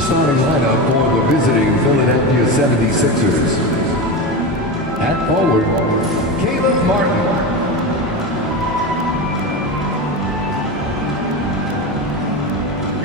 starting lineup for the visiting Philadelphia 76ers. At forward, Caleb Martin.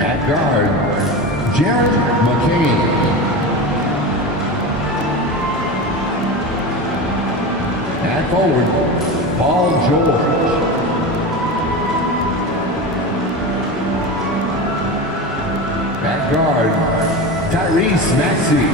At guard, Jared McCain. At forward, Paul George. At guard, Tyrese Maxey.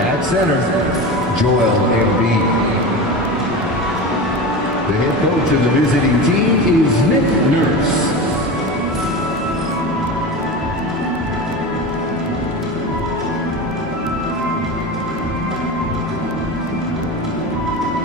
At center, Joel Embiid. The head coach of the visiting team is Nick Nurse.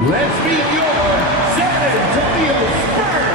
Let's meet your San Antonio Spurs.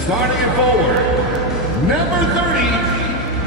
Starting at forward, number 30,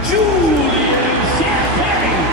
Julian Champagne.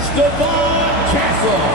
Stephon Castle.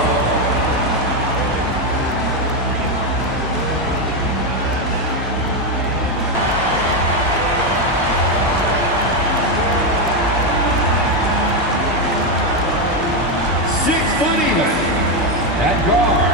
At guard,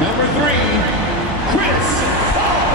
number 3, Chris Paul.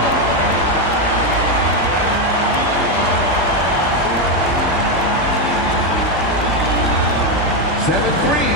7'3",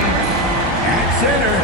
at center,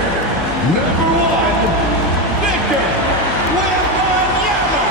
number 1, Victor Wembanyama.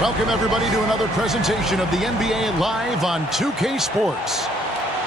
Welcome, everybody, to another presentation of the NBA Live on 2K Sports.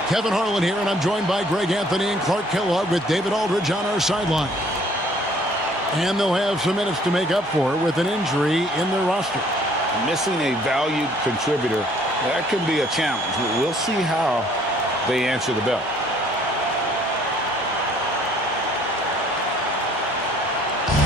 Kevin Harlan here, and I'm joined by Greg Anthony and Clark Kellogg with David Aldridge on our sideline. And they'll have some minutes to make up for with an injury in their roster. Missing a valued contributor, that can be a challenge. We'll see how they answer the bell.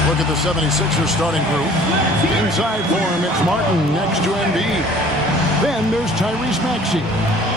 Look at the 76ers starting group. Inside for him, it's Martin next to Embiid. Then there's Tyrese Maxey.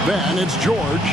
Then it's George.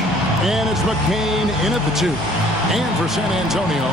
And it's McCain in at the 2. And for San Antonio,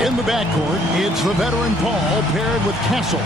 in the backcourt, it's the veteran Paul paired with Castle.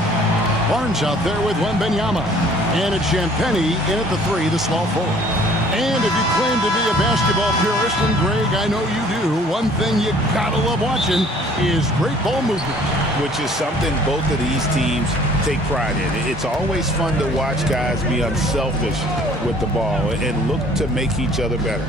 Barnes out there with Wembanyama. And it's Champagnie in at the 3, the small forward. And if you claim to be a basketball purist, and Greg, I know you do, one thing you gotta love watching is great ball movement. Which is something both of these teams take pride in. It's always fun to watch guys be unselfish with the ball and look to make each other better.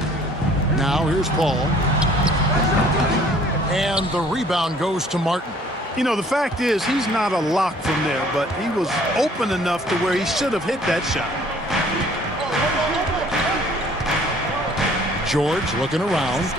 Now here's Paul. And the rebound goes to Martin. You know, the fact is he's not a lock from there, but he was open enough to where he should have hit that shot. George looking around.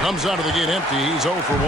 Comes out of the gate empty. He's 0 for 1.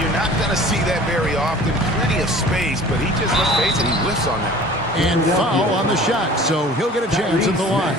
You're not going to see that very often. Plenty of space, but he just, let's face it, he whiffs on that. And foul on the shot, so he'll get a chance at the line.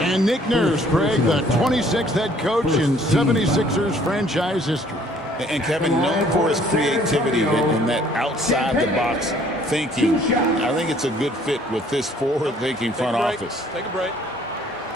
And Nick Nurse, Greg, the 26th head coach in 76ers franchise history. And Kevin, known for his creativity and that outside-the-box thinking, I think it's a good fit with this forward-thinking front office. Take a break.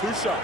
2 shots.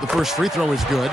The first free throw is good.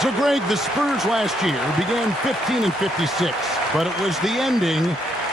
So, Greg, the Spurs last year began 15-56, but it was the ending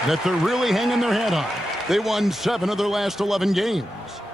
that they're really hanging their head on. They won 7 of their last 11 games.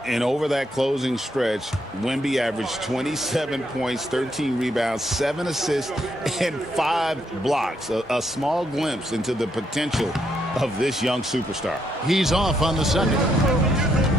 And over that closing stretch, Wemby averaged 27 points, 13 rebounds, 7 assists, and 5 blocks. A small glimpse into the potential of this young superstar. He's off on the second.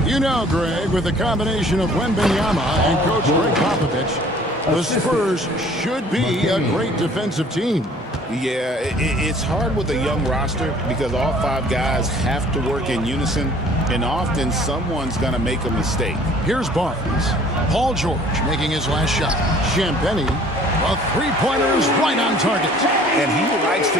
You know, Greg, with the combination of Wembanyama and Coach Greg Popovich, the Spurs should be a great defensive team. Yeah, it's hard with a young roster because all 5 guys have to work in unison. And often someone's going to make a mistake. Here's Barnes. Paul George making his last shot. Champagny, a three-pointer is right on target. And he likes to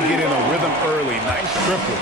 get in a rhythm early. Nice triple.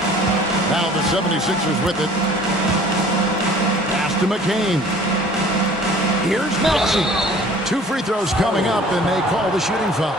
Now the 76ers with it. Pass to McCain. Here's Maxey. 2 free throws coming up, and they call the shooting foul.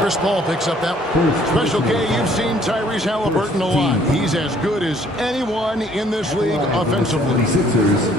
Chris Paul picks up that one. Special K, you've seen Tyrese Halliburton a lot. He's as good as anyone in this league offensively.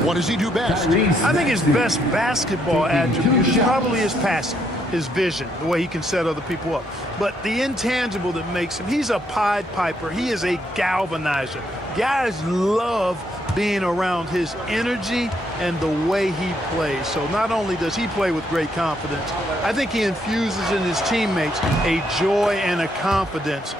What does he do best? I think his best basketball attribute is probably his passing, his vision, the way he can set other people up. But the intangible that makes him, he's a Pied Piper. He is a galvanizer. Guys love being around his energy and the way he plays. So not only does he play with great confidence, I think he infuses in his teammates a joy and a confidence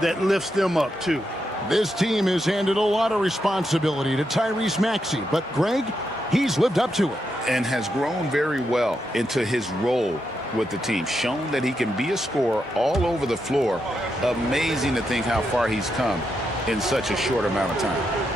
that lifts them up too. This team has handed a lot of responsibility to Tyrese Maxey, but Greg, he's lived up to it. And has grown very well into his role with the team. Shown that he can be a scorer all over the floor. Amazing to think how far he's come in such a short amount of time.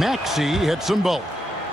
Maxey hits them both.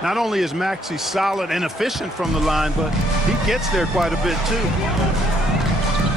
Not only is Maxey solid and efficient from the line, but he gets there quite a bit too.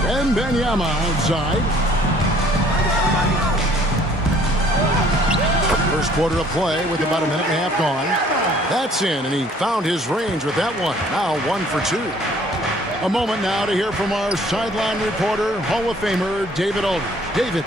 Wembanyama outside. First quarter of play with about a minute and a half gone. That's in, and he found his range with that one. Now 1 for 2. A moment now to hear from our sideline reporter, Hall of Famer David Aldridge. David.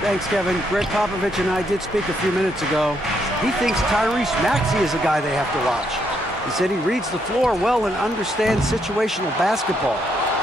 Thanks, Kevin. Greg Popovich and I did speak a few minutes ago. He thinks Tyrese Maxey is a guy they have to watch. He said he reads the floor well and understands situational basketball.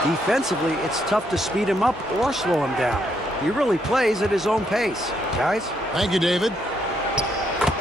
Defensively, it's tough to speed him up or slow him down. He really plays at his own pace. Guys? Thank you, David.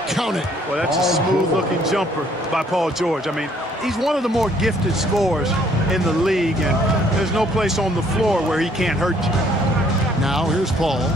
Count it. Well, that's a smooth-looking jumper by Paul George. I mean, he's one of the more gifted scorers in the league, and there's no place on the floor where he can't hurt you. Now here's Paul.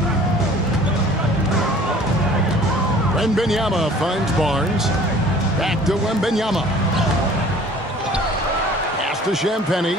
Wembanyama finds Barnes. Back to Wembanyama. Pass to Champagny.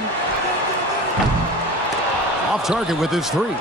Off target with his 3.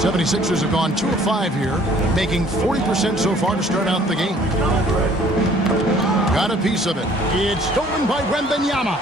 76ers have gone 2 of 5 here, making 40% so far to start out the game. Got a piece of it. It's stolen by Wembanyama.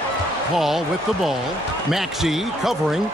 Paul with the ball. Maxey covering.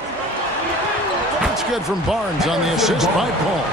That's good from Barnes on the assist by Paul.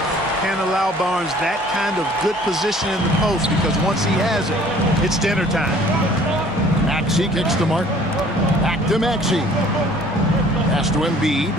Can't allow Barnes that kind of good position in the post, because once he has it, it's dinner time. Maxey kicks to Martin. Back to Maxey. Pass to Embiid.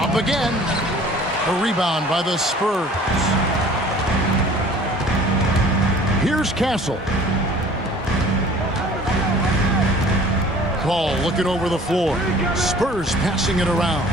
Up again. A rebound by the Spurs. Here's Castle. Paul looking over the floor. Spurs passing it around.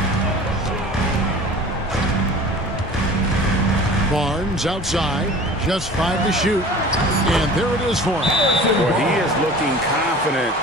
Barnes outside, just 5 to shoot, and there it is for him. Well, he is looking confident.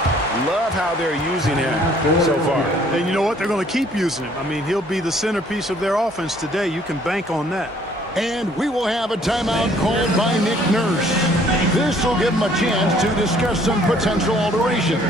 Love how they're using him so far. And you know what? They're going to keep using him. I mean, he'll be the centerpiece of their offense today. You can bank on that. And we will have a timeout called by Nick Nurse. This will give him a chance to discuss some potential alterations.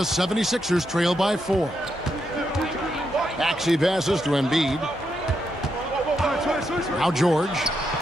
The 76ers trail by 4. Maxey passes to Embiid. Now George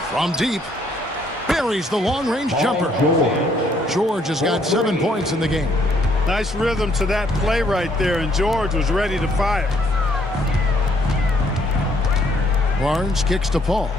from deep buries the long-range jumper. George has got 7 points in the game. Nice rhythm to that play right there, and George was ready to fire. Barnes kicks to Paul.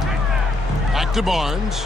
Back to Barnes.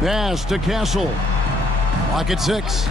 Pass to Castle. Clock at 6.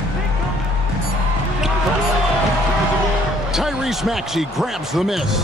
Tyrese Maxey grabs the miss.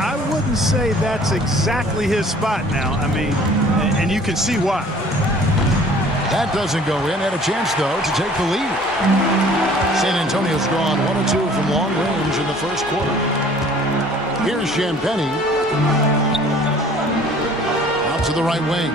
I wouldn't say that's exactly his spot now. I mean, and you can see why. That doesn't go in. Had a chance, though, to take the lead. San Antonio's drawn 1 or 2 from long range in the first quarter. Here's Champagny. Out to the right wing.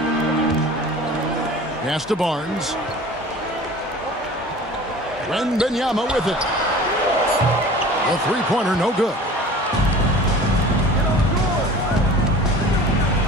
Pass to Barnes. Wembanyama with it. The three-pointer, no good.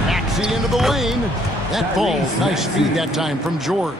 Maxey into the lane. That falls. Nice feed that time from George.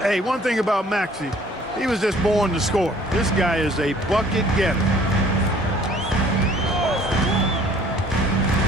Hey, one thing about Maxey, he was just born to score. This guy is a bucket getter.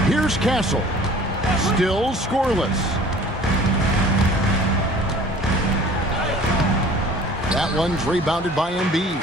Here's Castle. Still scoreless. That one's rebounded by Embiid.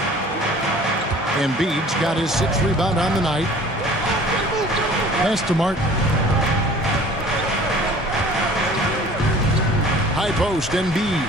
Embiid's got his 6th rebound on the night. Pass to Martin. High post, Embiid.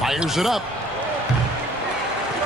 Fires it up.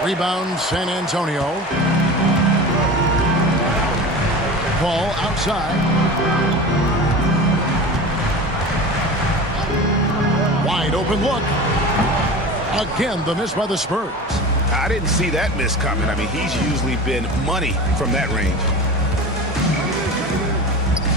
Rebound, San Antonio. Ball outside. Wide open look. Again, the miss by the Spurs. I didn't see that miss coming. I mean, he's usually been money from that range.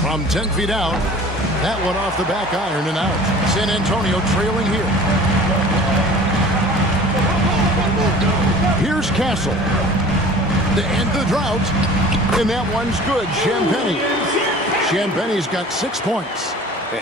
From 10 feet out, that one off the back iron and out. San Antonio trailing here. Here's Castle. To end the drought. And that one's good. Champagny's got 6 points.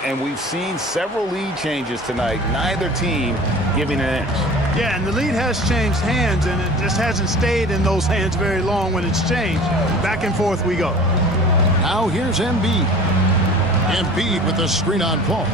And we've seen several lead changes tonight. Neither team giving an inch. Yeah, and the lead has changed hands, and it just hasn't stayed in those hands very long when it's changed. Back and forth we go. Now here's Embiid. Embiid with the screen on Paul.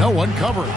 No one covering.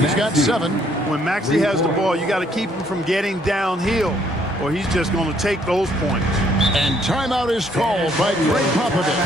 He's got 7. When Maxey has the ball, you got to keep him from getting downhill, or he's just going to take those points. And timeout is called by Greg Popovich.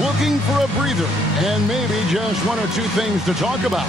Looking for a breather and maybe just 1 or 2 things to talk about.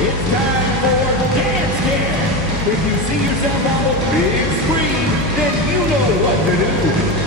It's time for Dance Camp. If you see yourself on a big screen, then you know what to do.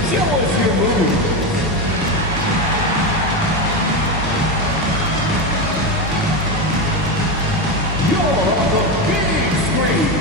Show us your moves. You're on the big screen.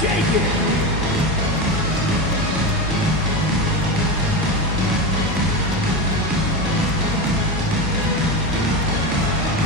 Shake it.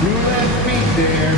Through that feet there.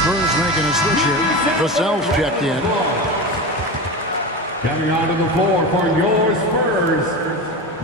Spurs making a switch here. Vassell's checked in. Coming onto the floor for your Spurs,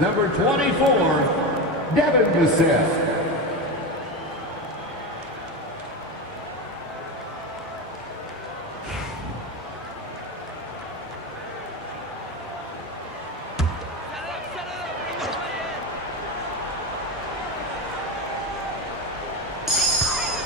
number 24, Devin Vassell.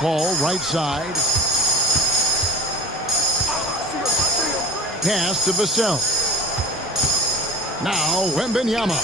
Paul, right side. Pass to Vassell. Now Wembanyama.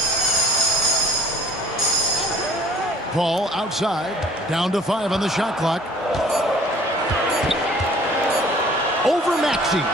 Paul outside. Down to 5 on the shot clock. Over Maxey.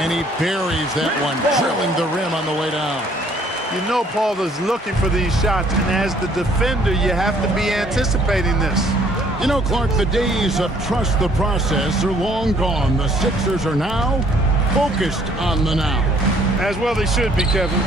And he buries that one, drilling the rim on the way down. You know Paul is looking for these shots, and as the defender, you have to be anticipating this. You know, Clark, the days of trust the process are long gone. The Sixers are now focused on the now. As well they should be, Kevin.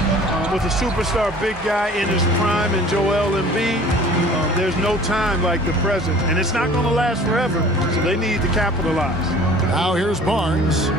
With a superstar big guy in his prime and Joel Embiid, there's no time like the present. And it's not going to last forever, so they need to capitalize. Now here's Barnes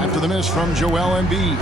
after the miss from Joel Embiid.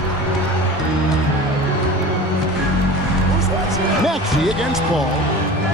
Maxey against Paul.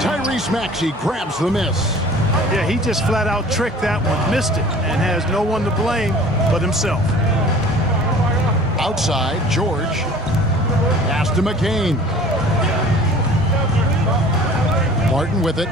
Tyrese Maxey grabs the miss. Yeah, he just flat out tricked that one, missed it, and has no one to blame but himself. Outside, George. Pass to McCain. Martin with it.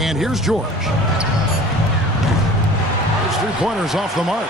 And here's George. His three-pointers off the mark.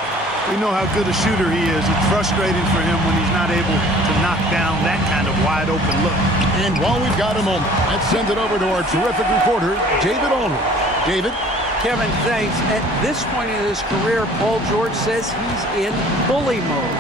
We know how good a shooter he is. It's frustrating for him when he's not able to knock down that kind of wide-open look. And while we've got a moment, let's send it over to our terrific reporter, David Aldridge. David? Kevin, thanks. At this point in his career, Paul George says he's in bully mode.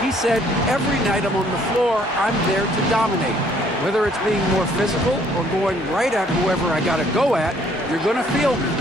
He said, every night I'm on the floor, I'm there to dominate. Whether it's being more physical or going right at whoever I got to go at, you're going to feel me.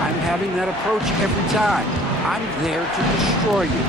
I'm having that approach every time. I'm there to destroy you.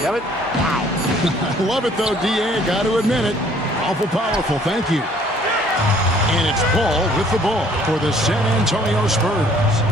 Kevin? Wow. I love it, though, D.A. Got to admit it. Awful powerful. Thank you. And it's Paul with the ball for the San Antonio Spurs.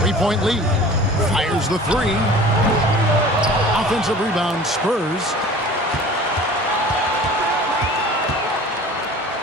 3-point lead. Fires the three. Offensive rebound, Spurs.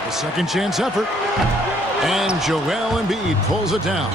The second chance effort. And Joel Embiid pulls it down.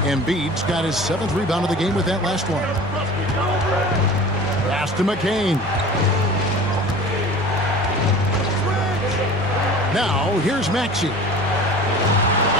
Embiid's got his 7th rebound of the game with that last one. Pass to McCain. Now, here's Maxey.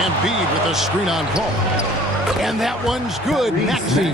Embiid with a screen on Paul. And that one's good. Maxey.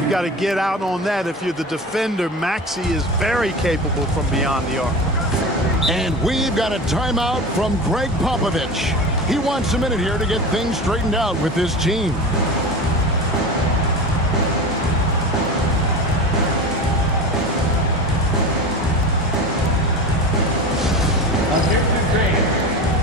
You got to get out on that if you're the defender. Maxey is very capable from beyond the arc. And we've got a timeout from Greg Popovich. He wants a minute here to get things straightened out with this team.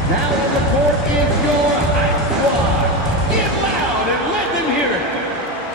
Now on the court is your hype squad. Get loud and let them hear it.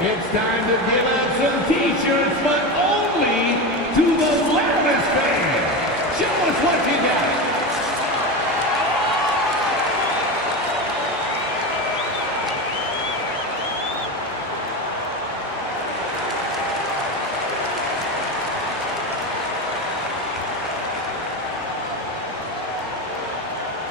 It's time to give out some t-shirts, but only to the loudest fans. Show us what you got.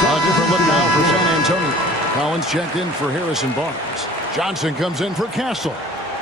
A different look now for San Antonio. Collins checked in for Harrison Barnes. Johnson comes in for Castle.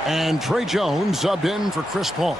And Trey Jones subbed in for Chris Paul.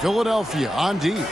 Philadelphia on D.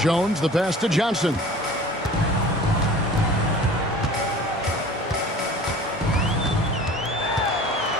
Jones, the pass to Johnson.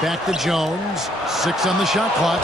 Back to Jones. 6 on the shot clock.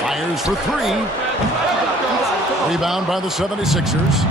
Fires for 3. Rebound by the 76ers.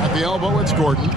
At the elbow, it's Gordon.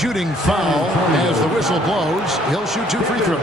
shooting foul as the whistle blows. He'll shoot 2 free throws.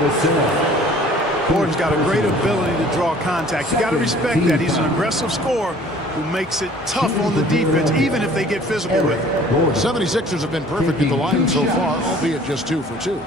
Gordon's got a great ability to draw contact. You got to respect that. He's an aggressive scorer who makes it tough on the defense, even if they get physical with him. 76ers have been perfect at the line so far, albeit just 2 for 2.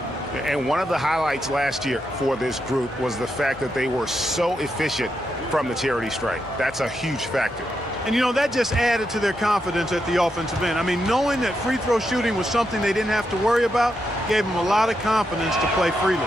And one of the highlights last year for this group was the fact that they were so efficient from the charity stripe. That's a huge factor. And, you know, that just added to their confidence at the offensive end. I mean, knowing that free throw shooting was something they didn't have to worry about gave them a lot of confidence to play freely.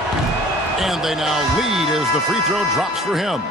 And they now lead as the free throw drops for him.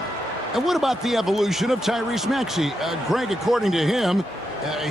And what about the evolution of Tyrese Maxey? Greg, according to him,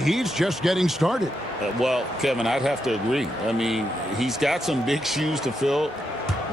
he's just getting started. Well, Kevin, I'd have to agree. I mean, he's got some big shoes to fill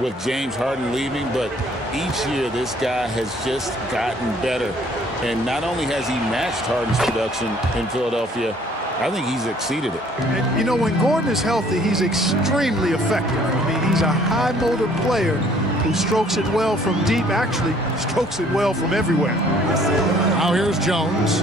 with James Harden leaving, but each year this guy has just gotten better. And not only has he matched Harden's production in Philadelphia, I think he's exceeded it. And, you know, when Gordon is healthy, he's extremely effective. I mean, he's a high-motor player who strokes it well from deep, actually strokes it well from everywhere. Now here's Jones.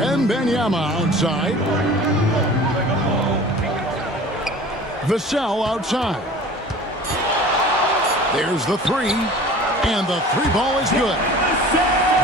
And Wembanyama outside. Vassell outside. There's the 3. And the 3 ball is good.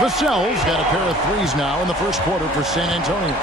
Vassell's got a pair of 3s now in the first quarter for San Antonio.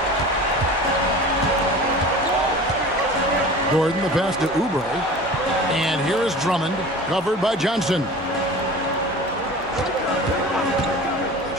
Gordon, the pass to Oubre. And here is Drummond, covered by Johnson.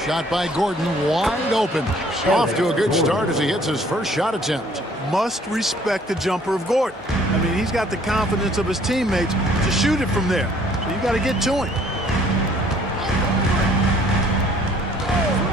Shot by Gordon, wide open. Off to a good start as he hits his first shot attempt. Must respect the jumper of Gordon. I mean, he's got the confidence of his teammates to shoot it from there. So you got to get to him.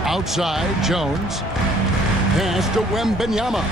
Outside, Jones. Pass to Wembanyama.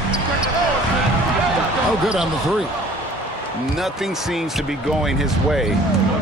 Oh, good on the 3. Nothing seems to be going his way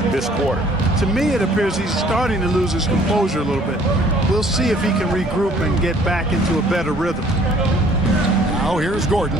this quarter. To me, it appears he's starting to lose his composure a little bit. We'll see if he can regroup and get back into a better rhythm. Now here's Gordon.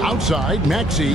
Outside, Maxey.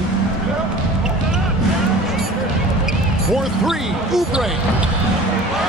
For 3, Oubre.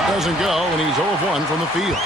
Doesn't go, and he's 0 of 1 from the field.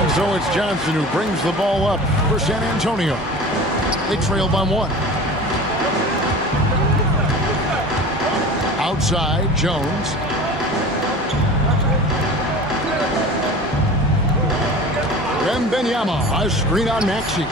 And so it's Johnson who brings the ball up for San Antonio. They trail by 1. Outside, Jones. Wembanyama, a screen on Maxey.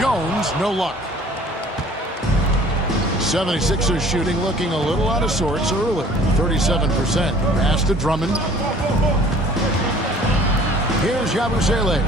Jones, no luck. 76ers shooting looking a little out of sorts early. 37%. Pass to Drummond. Here's Yabusele.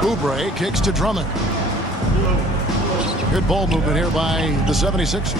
Oubre kicks to Drummond. Good ball movement here by the 76ers.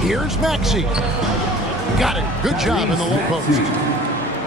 Here's Maxey. Got it. Good job in the low post.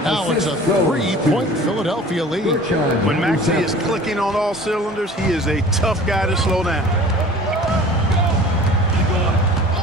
Now it's a 3-point Philadelphia lead. When Maxey is clicking on all cylinders, he is a tough guy to slow down.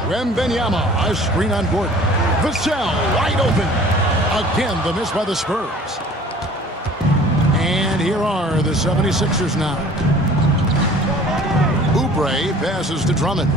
Wembanyama, a screen on Gordon. Vassell, wide open. Again, the miss by the Spurs. And here are the 76ers now. Oubre passes to Drummond.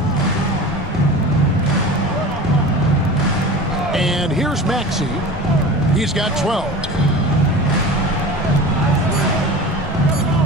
And here's Maxey. He's got 12.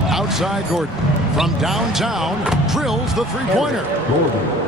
Outside Gordon. From downtown, drills the 3-pointer.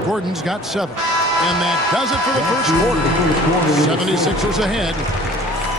Gordon's got 7. And that does it for the first quarter. 76ers ahead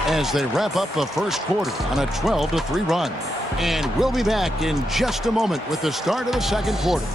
as they wrap up the first quarter on a 12-3 run. And we'll be back in just a moment with the start of the second quarter.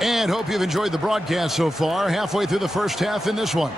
And hope you've enjoyed the broadcast so far. Halfway through the first half in this one.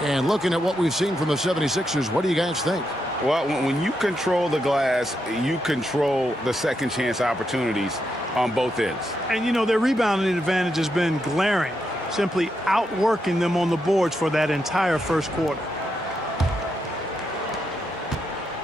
And looking at what we've seen from the 76ers, what do you guys think? Well, when you control the glass, you control the second chance opportunities on both ends. And, you know, their rebounding advantage has been glaring, simply outworking them on the boards for that entire first quarter.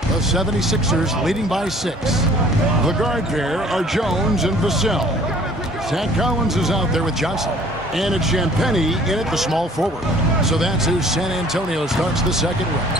The 76ers leading by 6. The guard pair are Jones and Vassell. Zach Collins is out there with Johnson. And it's Champagnie in at the small forward. So that's who San Antonio starts the second round.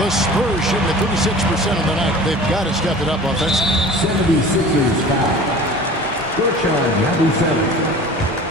The Spurs shooting at 36% of the night. They've got to step it up offensively. 76ers foul. First charge, number 7.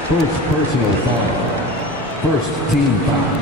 First personal foul. First team foul.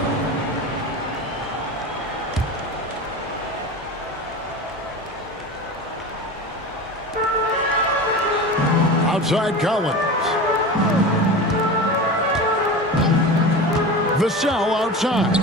Outside Collins. Vassell outside.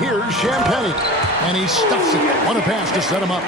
Here's Champagne. And he stuffs it. What a pass to set him up.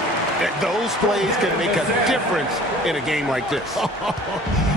Those plays can make a difference in a game like this.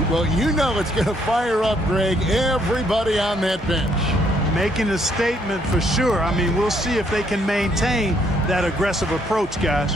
Well, you know it's going to fire up, Greg, everybody on that bench. Making a statement for sure. I mean, we'll see if they can maintain that aggressive approach, guys.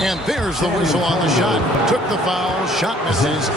And there's the whistle on the shot. Took the foul. Shot misses.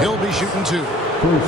He'll be shooting 2.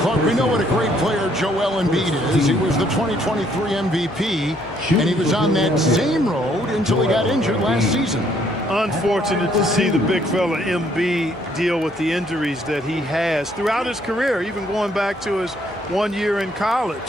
Clark, we know what a great player Joel Embiid is. He was the 2023 MVP, and he was on that same road until he got injured last season. Unfortunate to see the big fella Embiid deal with the injuries that he has throughout his career, even going back to his 1 year in college.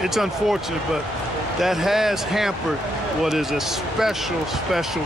It's unfortunate, but that has hampered what is a special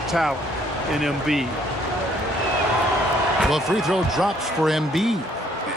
talent in Embiid. Well, free throw drops for Embiid.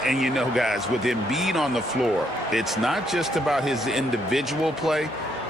And you know, guys, with Embiid on the floor, it's not just about his individual play.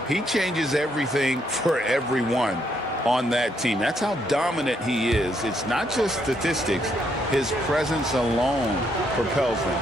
He changes everything for everyone on that team. That's how dominant he is. It's not just statistics. His presence alone propels them.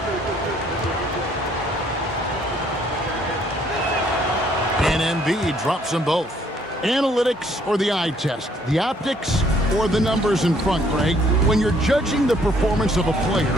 And Embiid drops them both. Analytics or the eye test? The optics or the numbers in front, Greg? When you're judging the performance of a player,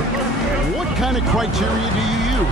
what kind of criteria do you use?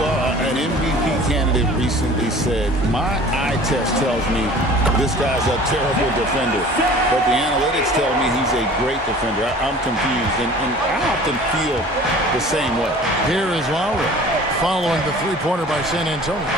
Well, an MVP candidate recently said, my eye test tells me this guy's a terrible defender, but the analytics tell me he's a great defender. I'm confused, and I often feel the same way. Here is Lowry following the three-pointer by San Antonio.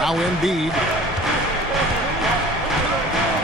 Now Embiid.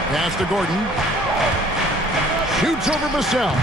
Pass to Gordon. Shoots over Vassell.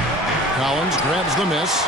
Collins grabs the miss.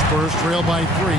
Spurs trail by 3.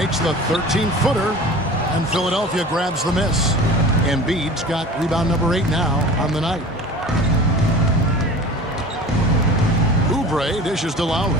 Takes the 13-footer. And Philadelphia grabs the miss. Embiid's got rebound number 8 now on the night. Oubre dishes to Lowry.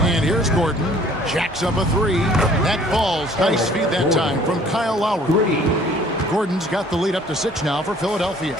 And here's Gordon. Jacks up a 3. That falls. Nice feed that time from Kyle Lowry. Gordon's got the lead up to 6 now for Philadelphia.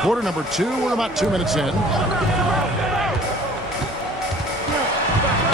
Quarter number 2. We're about 2 minutes in.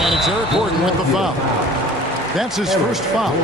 And it's Eric Gordon with the foul. That's his first foul.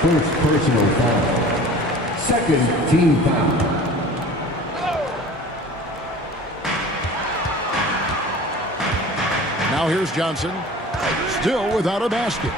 First personal foul. Second team foul. Now here's Johnson. Still without a basket.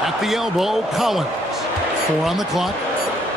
At the elbow, Collins. 4 on the clock.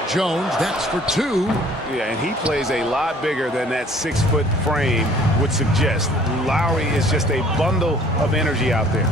Jones, that's for 2. Yeah, and he plays a lot bigger than that 6-foot frame would suggest. Lowry is just a bundle of energy out there.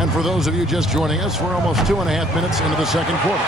And for those of you just joining us, we're almost 2.5 minutes into the second quarter.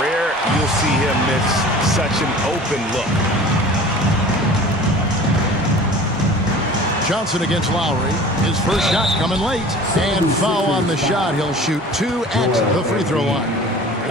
Rare you'll see him miss such an open look. Johnson against Lowry. His first shot coming late. And foul on the shot. He'll shoot 2 at the free throw line.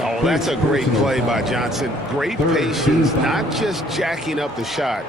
Oh, that's a great play by Johnson. Great patience, not just jacking up the shot.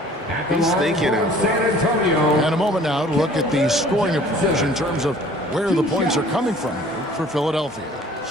He's thinking of it. And a moment now to look at the scoring approach in terms of where the points are coming from for Philadelphia.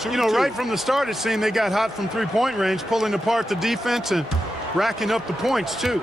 You know, right from the start, it seemed they got hot from three-point range, pulling apart the defense and racking up the points, too.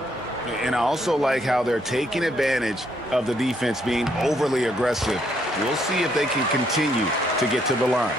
And I also like how they're taking advantage of the defense being overly aggressive. We'll see if they can continue to get to the line.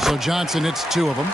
So Johnson hits 2 of them.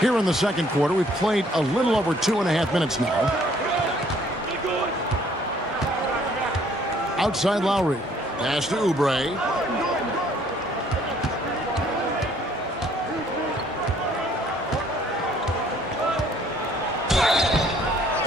Here in the second quarter, we've played a little over 2.5 minutes now. Outside Lowry. Pass to Oubre.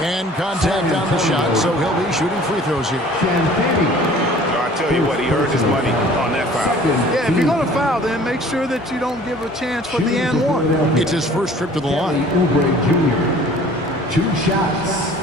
And contact on the shot, so he'll be shooting free throws here. I tell you what, he earned his money on that foul. Yeah, if you're going to foul, then make sure that you don't give a chance for the and one. It's his first trip to the line. Jr. 2 shots.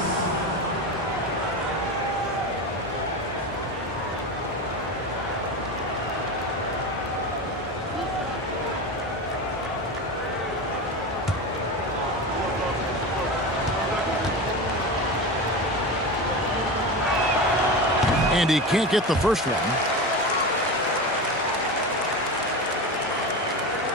And he can't get the first one.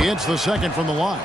He hits the second from the line.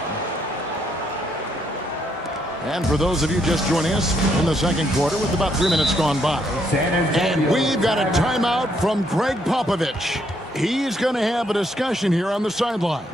And for those of you just joining us in the second quarter with about 3 minutes gone by. And we've got a timeout from Greg Popovich. He's going to have a discussion here on the sideline.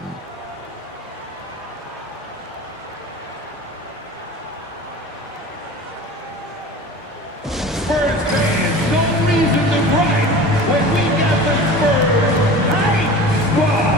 Spurs fans, no reason to gripe when we got the Spurs Hype Squad.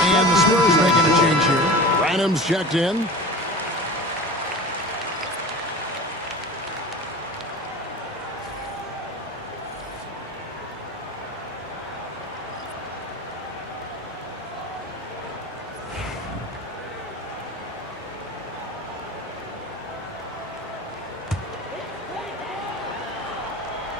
And the Spurs making a change here. Branham's checked in.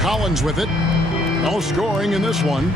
Collins with it. No scoring in this one.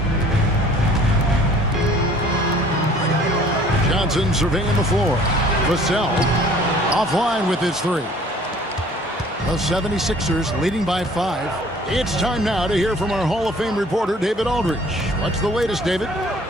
Johnson surveying the floor. Vassell offline with his three. The 76ers leading by 5. It's time now to hear from our Hall of Fame reporter, David Aldridge. What's the latest, David?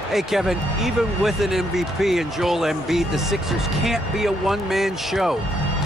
Hey, Kevin, even with an MVP and Joel Embiid, the Sixers can't be a one-man show.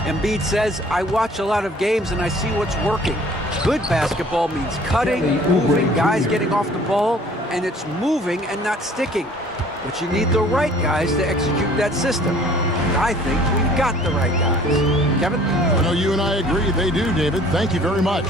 Embiid says, I watch a lot of games and I see what's working. Good basketball means cutting, moving, guys getting off the ball, and it's moving and not sticking. But you need the right guys to execute that system. And I think we've got the right guys. Kevin? I know you and I agree they do, David. Thank you very much.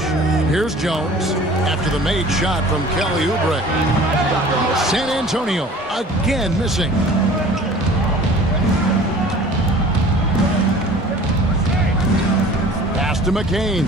Here's Jones after the made shot from Kelly Oubre. San Antonio again missing. Pass to McCain.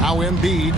Now Embiid.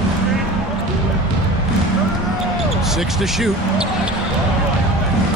6 to shoot.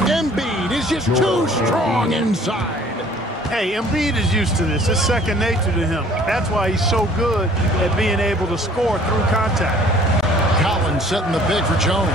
Embiid is just too strong inside. Hey, Embiid is used to this. It's second nature to him. That's why he's so good at being able to score through contact. Collins setting the big for Jones.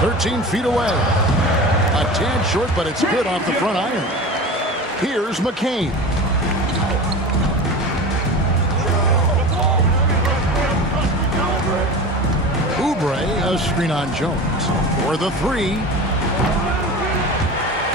13 feet away. A tad short, but it's good off the front iron. Here's McCain. Oubre, a screen on Jones. For the 3.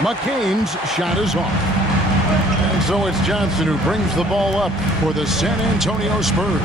McCain's shot is off. And so it's Johnson who brings the ball up for the San Antonio Spurs.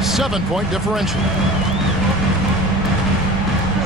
7-point differential.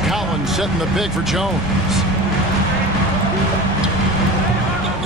Collins setting the big for Jones.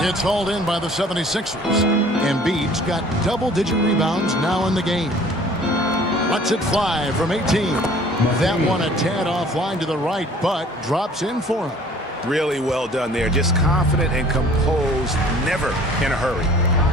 It's hauled in by the 76ers. Embiid's got double-digit rebounds now in the game. Lets it fly from 18. That one a tad offline to the right, but drops in for him. Really well done there. Just confident and composed, never in a hurry.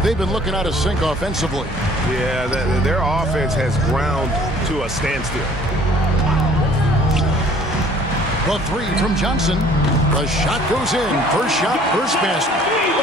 They've been looking out of sync offensively. Yeah, their offense has ground to a standstill. The three from Johnson. The shot goes in. First shot, first basket.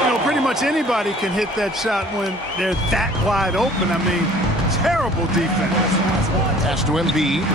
You know, pretty much anybody can hit that shot when they're that wide open. I mean, terrible defense. Pass to Embiid.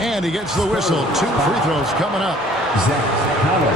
And he gets the whistle. 2 free throws coming up.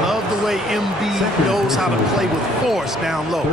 Love the way Embiid knows how to play with force down low,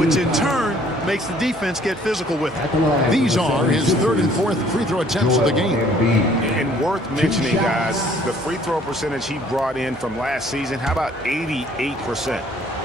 which in turn makes the defense get physical with it. These are his 3rd and 4th free throw attempts of the game. And worth mentioning, guys, the free throw percentage he brought in from last season, how about 88%?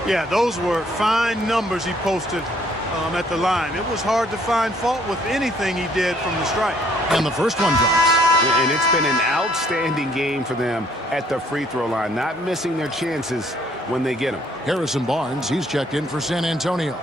Yeah, those were fine numbers he posted at the line. It was hard to find fault with anything he did from the stripe. And the first one drops. And it's been an outstanding game for them at the free throw line, not missing their chances when they get them. Harrison Barnes, he's checked in for San Antonio.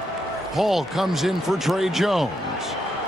Paul comes in for Trey Jones.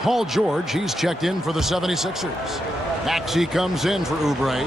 Paul George, he's checked in for the 76ers. Maxey comes in for Oubre.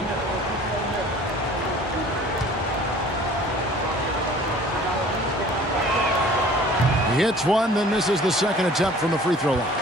He hits one, then misses the second attempt from the free throw line.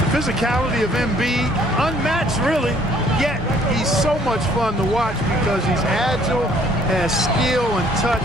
The physicality of Embiid, unmatched really, yet he's so much fun to watch because he's agile, has skill and touch.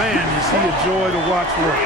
Man, is he a joy to watch work.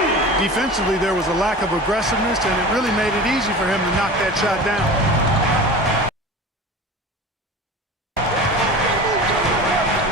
Defensively, there was a lack of aggressiveness, and it really made it easy for him to knock that shot down.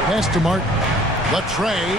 Pass to Martin. The tray.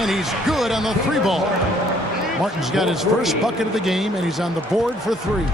And he's good on the 3-ball. Martin's got his first bucket of the game, and he's on the board for 3.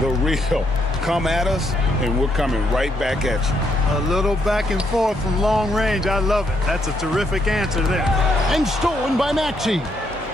The real. Come at us, and we're coming right back at you. A little back and forth from long range. I love it. That's a terrific answer there. And stolen by Maxey.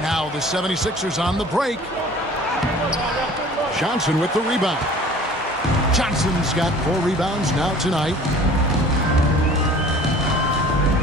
Now the 76ers on the break. Johnson with the rebound. Johnson's got 4 rebounds now tonight.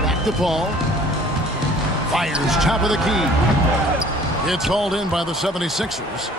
Back to Paul. Fires top of the key. It's hauled in by the 76ers.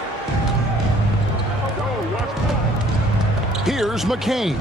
Here's McCain.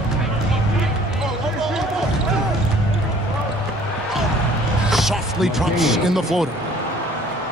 Softly drops in the floater.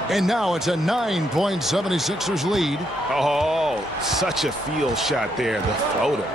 And now it's a 9-point 76ers lead. Oh, such a field shot there, the floater.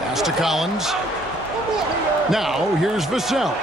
Pass to Collins. Now here's Vassell.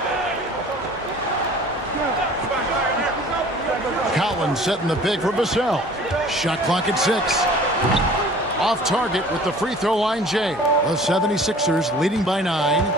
Collins setting the pick for Vassell. Shot clock at 6. Off target with the free throw line, Jay. The 76ers leading by 9.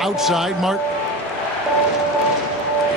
Outside, Martin.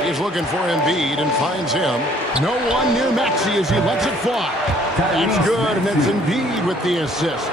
He's looking for Embiid and finds him. No one near Maxey as he lets it fly. That's good, and it's Embiid with the assist.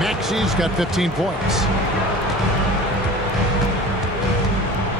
Maxey's got 15 points.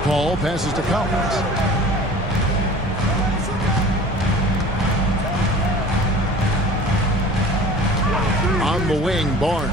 Paul passes to Collins. On the wing, Barnes.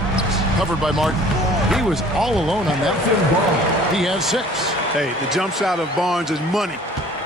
Covered by Martin. He was all alone on that. He has 6. Hey, the jump shot of Barnes is money.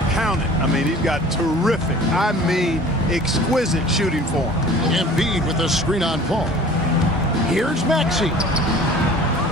Count it. I mean, he's got terrific, I mean, exquisite shooting form. Embiid with the screen on Paul. Here's Maxey.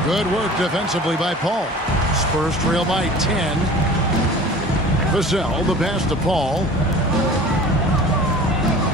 Good work defensively by Paul. Spurs trail by 10. Vassell, the pass to Paul.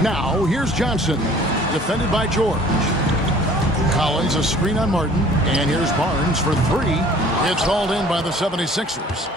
Now, here's Johnson. Defended by George. Collins, a screen on Martin. And here's Barnes for 3. It's hauled in by the 76ers.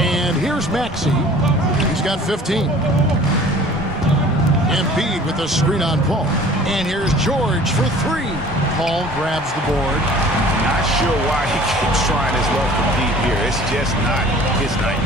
And here's Maxey. He's got 15. Embiid with the screen on Paul. And here's George for 3. Paul grabs the board. Not sure why he keeps trying his luck from deep here. It's just not his night.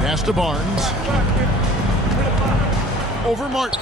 Pass to Barnes. Over Martin.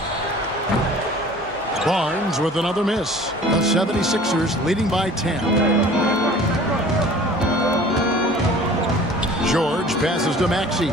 Barnes with another miss. The 76ers leading by 10. George passes to Maxey.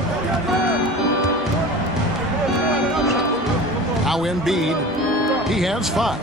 Now Embiid. He has 5.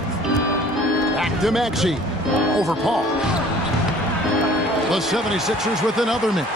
Back to Maxey. Over Paul. The 76ers with another miss.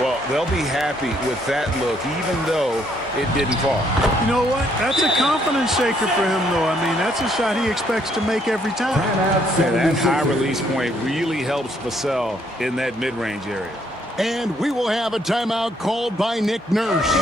Well, they'll be happy with that look, even though it didn't fall. You know what? That's a confidence shaker for him, though. I mean, that's a shot he expects to make every time. And that high release point really helps Vassell in that mid-range area. And we will have a timeout called by Nick Nurse.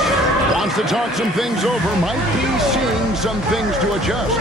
Wants to talk some things over. Might be seeing some things to adjust.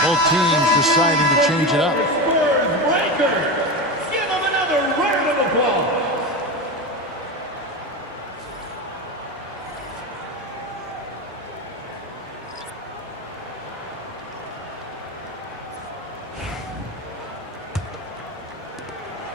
Both teams deciding to change it up. Spurs breaker. Give them another round of applause.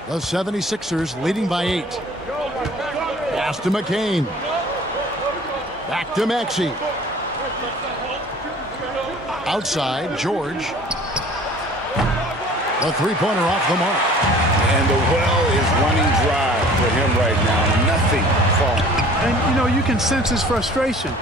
The 76ers leading by 8. Pass to McCain. Back to Maxey. Outside, George. The three-pointer off the mark. And the well is running dry for him right now. Nothing falling. And, you know, you can sense his frustration.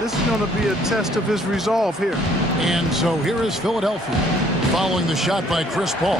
This is going to be a test of his resolve here. And so here is Philadelphia following the shot by Chris Paul.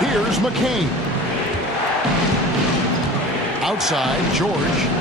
Here's McCain. Outside, George.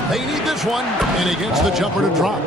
They need this one. And he gets the jumper to drop.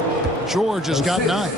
George has got 9.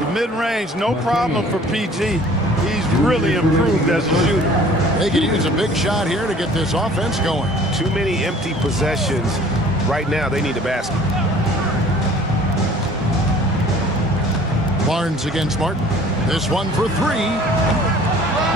The mid-range, no problem for PG. He's really improved as a shooter. They could use a big shot here to get this offense going. Too many empty possessions. Right now, they need a basket. Barnes against Martin. This one for 3.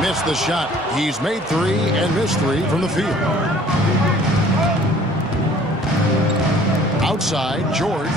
Missed the shot. He's made 3 and missed 3 from the field. Outside, George.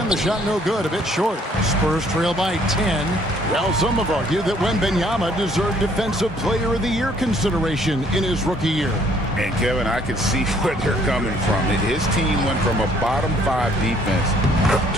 And the shot no good, a bit short. Spurs trail by 10. Well, some have argued that Wembanyama deserved Defensive Player of the Year consideration in his rookie year. And, Kevin, I can see where they're coming from. His team went from a bottom 5 defense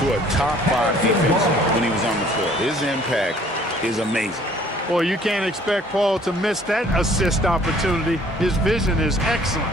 to a top 5 defense when he was on the floor. His impact is amazing. Boy, you can't expect Paul to miss that assist opportunity. His vision is excellent.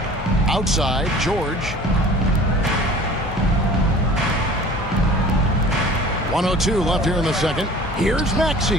Outside, George. 1:02 left here in the second. Here's Maxey.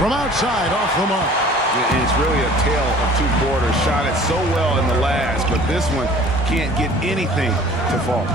From outside, off the mark. It's really a tale of 2 quarters. Shot it so well in the last, but this one can't get anything to fall.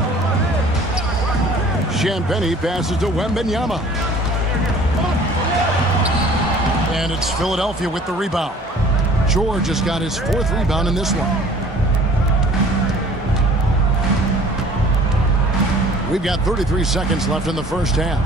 Champagny passes to Wembanyama. And it's Philadelphia with the rebound. George has got his 4th rebound in this one. We've got 33 seconds left in the first half.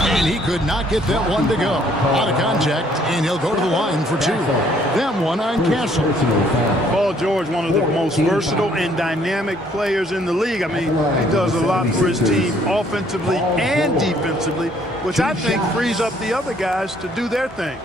And he could not get that one to go. Out of contact, and he'll go to the line for 2. That one on Castle. Paul George, one of the most versatile and dynamic players in the league. I mean, he does a lot for his team offensively and defensively, which I think frees up the other guys to do their thing.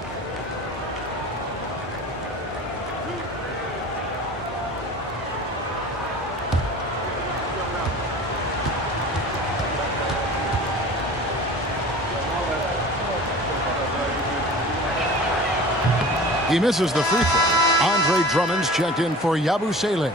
He misses the free throw. Andre Drummond's checked in for Yabusele.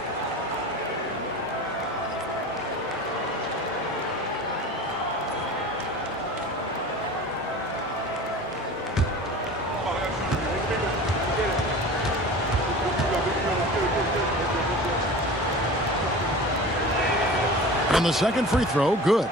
And the second free throw, good.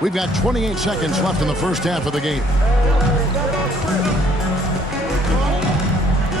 We've got 28 seconds left in the first half of the game.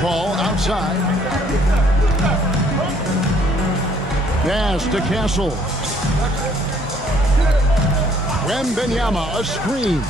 Ball outside. Pass to Castle. Wembanyama, a screen.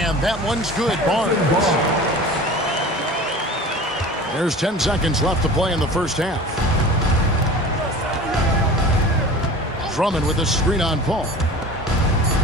And that one's good. Barnes. There's 10 seconds left to play in the first half. Drummond with a screen on Paul.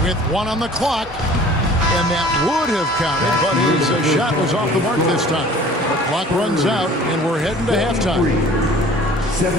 With 1 on the clock. And that would have counted, but his shot was off the mark this time. The clock runs out, and we're heading to halftime.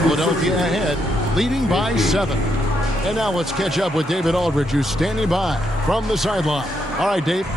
Philadelphia ahead, leading by 7. And now let's catch up with David Aldridge, who's standing by from the sideline. All right, Dave.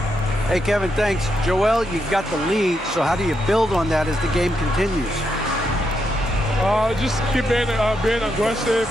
Hey, Kevin, thanks. Joel, you've got the lead, so how do you build on that as the game continues? Just keep being aggressive.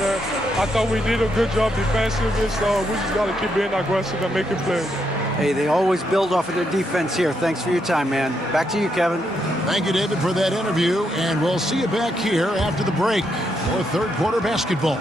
I thought we did a good job defensively, so we just got to keep being aggressive and making plays. Hey, they always build off of their defense here. Thanks for your time, man. Back to you, Kevin. Thank you, David, for that interview, and we'll see you back here after the break for third quarter basketball.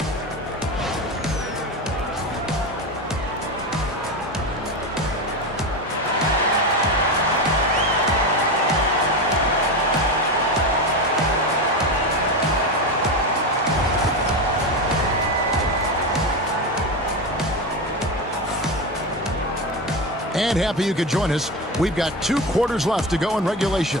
And happy you could join us. We've got 2 quarters left to go in regulation.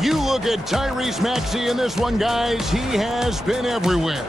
You look at Tyrese Maxey in this one, guys. He has been everywhere.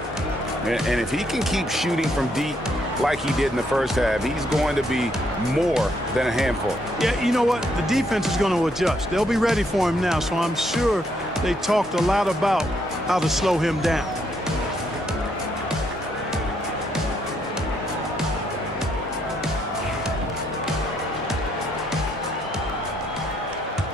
And if he can keep shooting from deep like he did in the first half, he's going to be more than a handful. Yeah, you know what? The defense is going to adjust. They'll be ready for him now, so I'm sure they talked a lot about how to slow him down.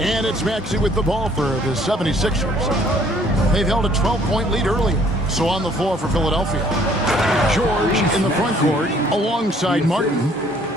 And it's Maxey with the ball for the 76ers. They've held a 12-point lead earlier. So on the floor for Philadelphia. George in the front court alongside Martin.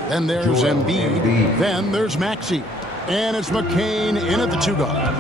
Then there's Embiid. Then there's Maxey. And it's McCain in at the 2-guard.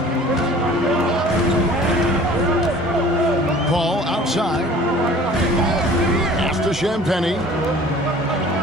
Paul outside. Pass to Champagny.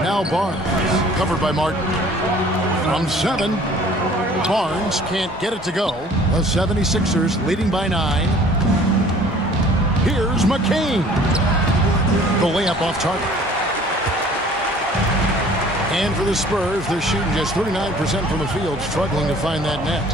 Now Barnes. Covered by Martin. From 7. Barnes can't get it to go. The 76ers leading by 9. Here's McCain. The layup off target. And for the Spurs, they're shooting just 39% from the field, struggling to find that net.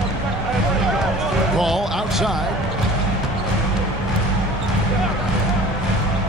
Ball outside.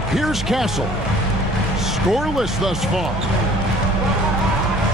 Here's Castle. Scoreless thus far.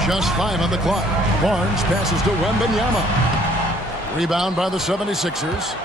Just 5 on the clock. Barnes passes to Wembanyama. Rebound by the 76ers.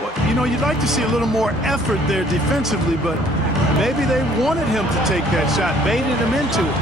Well, you know, you'd like to see a little more effort there defensively, but maybe they wanted him to take that shot, baited him into it.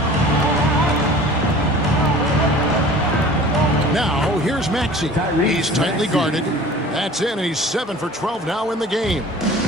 Now, here's Maxey. He's tightly guarded. That's in, and he's 7 for 12 now in the game.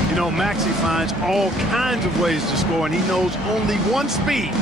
You know, Maxey finds all kinds of ways to score, and he knows only one speed.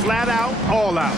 Flat out, all out.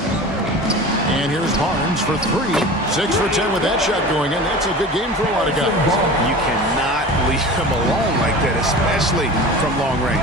And here's Barnes for 3. 6 for 10 with that shot going in. That's a good game for a lot of guys. You cannot leave him alone like that, especially from long range.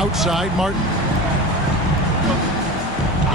Outside, Martin.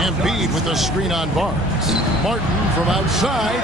Embiid with the screen on Barnes. Martin from outside.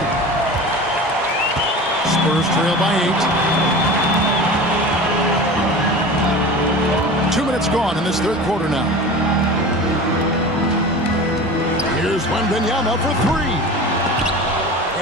Spurs trail by 8. 2 minutes gone in this third quarter now. Here's Wembanyama for 3.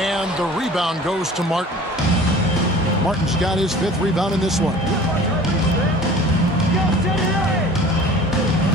And the rebound goes to Martin. Martin's got his 5th rebound in this one.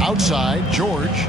Outside, George.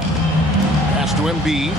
Pass to Embiid.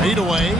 Fade away.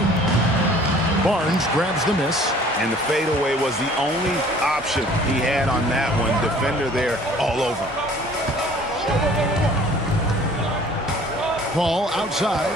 Barnes grabs the miss. And the fadeaway was the only option he had on that one. Defender there all over. Paul outside.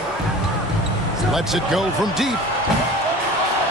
Lets it go from deep.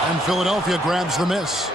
And Philadelphia grabs the miss.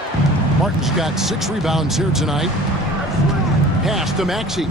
Martin's got 6 rebounds here tonight. Pass to Maxey.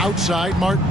Outside Martin.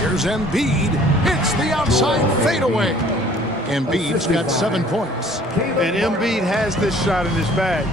Here's Embiid. Hits the outside fadeaway. Embiid's got 7 points. And Embiid has this shot in his bag.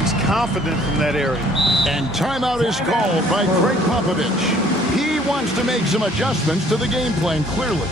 He's confident from that area. And timeout is called by Greg Popovich. He wants to make some adjustments to the game plan, clearly.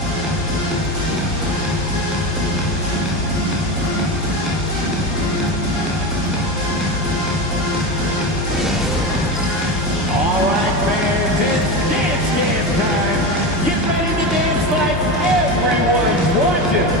All right, fans, it's dance time. Get ready to dance like everyone's watching.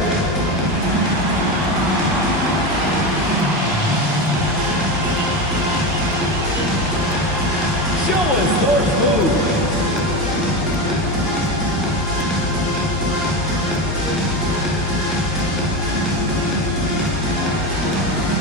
Show us those moves.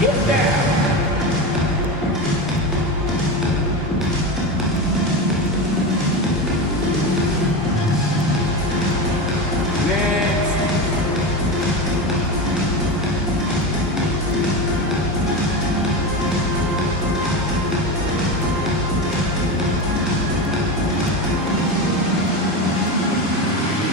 Get down.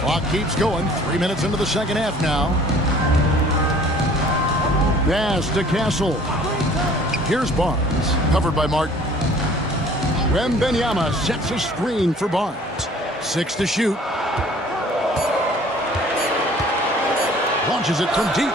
Clock keeps going. 3 minutes into the second half now. Pass to Castle. Here's Barnes, covered by Martin. Wembanyama sets a screen for Barnes. 6 to shoot. Launches it from deep.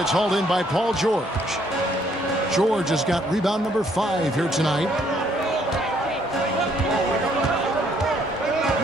It's hauled in by Paul George. George has got rebound number 5 here tonight.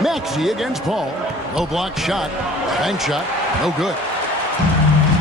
Maxey against Paul. Low block shot. Bank shot. No good.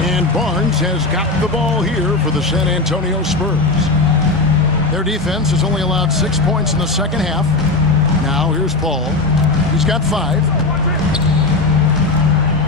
And Barnes has got the ball here for the San Antonio Spurs. Their defense has only allowed 6 points in the second half. Now here's Paul. He's got 5.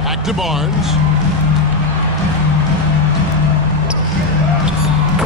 Back to Barnes.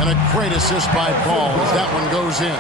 And a great assist by Paul as that one goes in.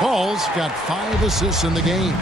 Paul's got 5 assists in the game.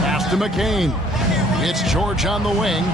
Pass to McCain. It's George on the wing.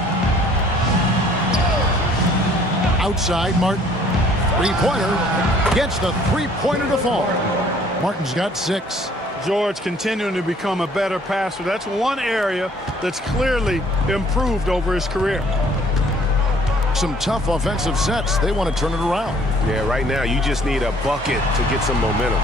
Outside Martin. Three-pointer. Gets the three-pointer to fall. Martin's got 6. George continuing to become a better passer. That's one area that's clearly improved over his career. Some tough offensive sets. They want to turn it around. Yeah, right now you just need a bucket to get some momentum.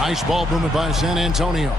Nice ball movement by San Antonio.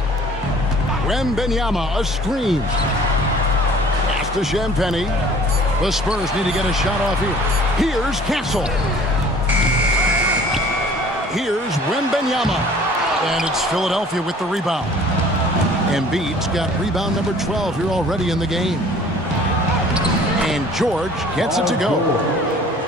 Wembanyama, a screen. Pass to Champagny. The Spurs need to get a shot off here. Here's Castle. Here's Wembanyama. And it's Philadelphia with the rebound. Embiid's got rebound number 12 here already in the game. And George gets it to go.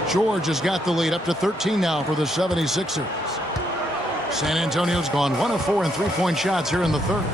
George has got the lead up to 13 now for the 76ers. San Antonio's gone 1 of 4 in three-point shots here in the third.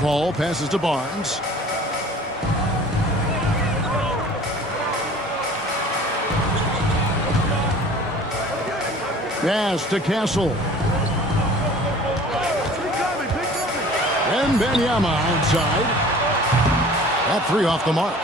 Paul passes to Barnes. Pass to Castle. Wembanyama outside. That 3 off the mark.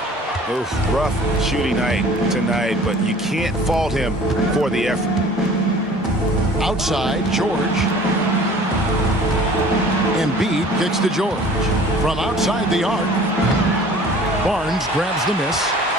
Oof, rough shooting night tonight, but you can't fault him for the effort. Outside, George. Embiid kicks to George. From outside the arc, Barnes grabs the miss.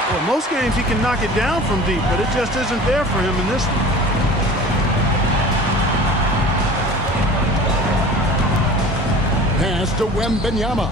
Well, most games he can knock it down from deep, but it just isn't there for him in this one. Pass to Wembanyama.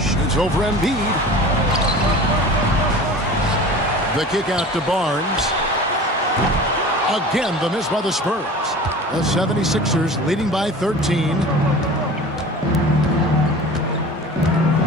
Shoots over Embiid. The kick out to Barnes. Again, the miss by the Spurs. The 76ers leading by 13.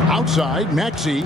Outside, Maxey.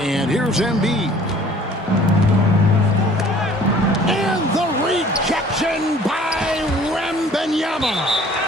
And here's Embiid. And the rejection by Wembanyama.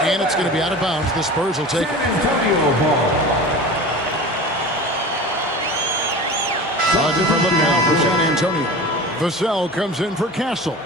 And it's going to be out of bounds. The Spurs will take it. A different look now for San Antonio. Vassell comes in for Castle.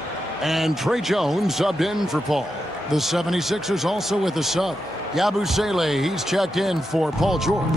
And Trey Jones subbed in for Paul. The 76ers also with a sub. Yabusele, he's checked in for Paul George.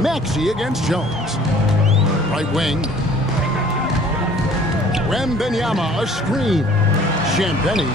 Maxey against Jones. Right wing. Wembanyama, a screen. Champagnie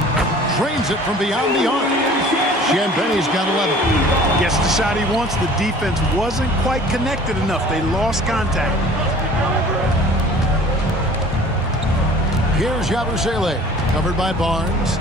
trains it from beyond the arc. Champagnie's got 11. Gets the shot he wants. The defense wasn't quite connected enough. They lost contact. Here's Yabusele, covered by Barnes.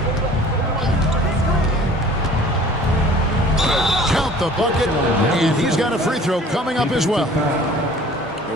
Count the bucket, and he's got a free throw coming up as well.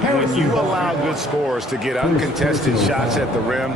When you allow good scorers to get uncontested shots at the rim,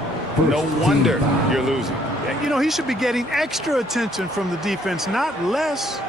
no wonder you're losing. You know, he should be getting extra attention from the defense, not less.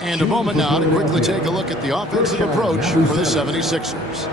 And a moment now to quickly take a look at the offensive approach for the 76ers.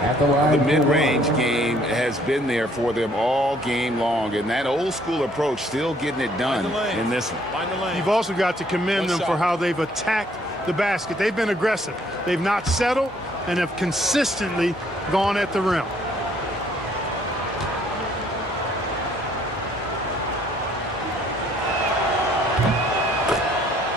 The mid-range game has been there for them all game long, and that old-school approach still getting it done in this one. You've also got to commend them for how they've attacked the basket. They've been aggressive. They've not settled and have consistently gone at the rim.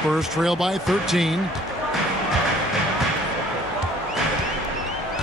Spurs trail by 13.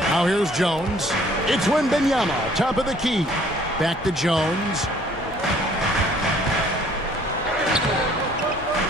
Now here's Jones. It's Wembanyama, top of the key. Back to Jones.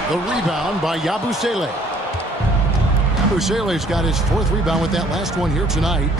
The rebound by Yabusele. Yabusele's got his 4th rebound with that last one here tonight.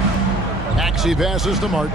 Maxey passes to Martin.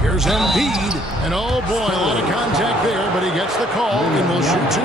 Here's Embiid, and oh boy, a lot of contact there, but he gets the call and will shoot 2.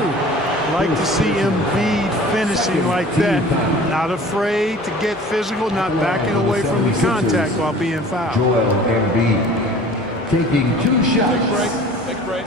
Like to see Embiid finishing like that. Not afraid to get physical, not backing away from the contact while being fouled. Joel Embiid taking 2 shots. Take a break.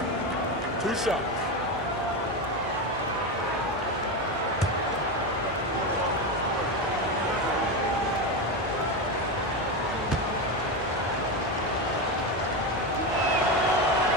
2 shots.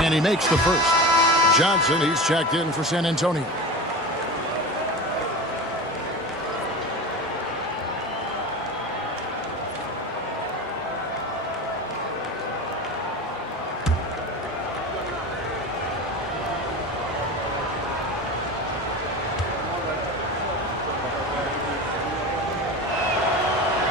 And he makes the first. Johnson, he's checked in for San Antonio.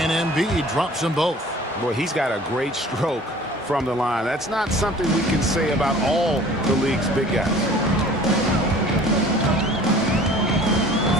And Embiid drops them both. Boy, he's got a great stroke from the line. That's not something we can say about all the league's big guys.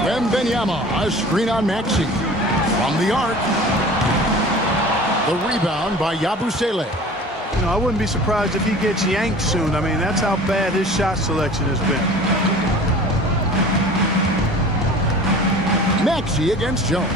Wembanyama, a screen on Maxey. From the arc. The rebound by Yabusele. You know, I wouldn't be surprised if he gets yanked soon. I mean, that's how bad his shot selection has been. Maxey against Jones.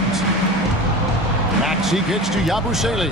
Maxey kicks to Yabusele.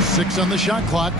6 on the shot clock.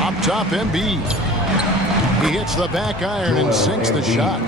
Up top, Embiid. He hits the back iron and sinks the shot.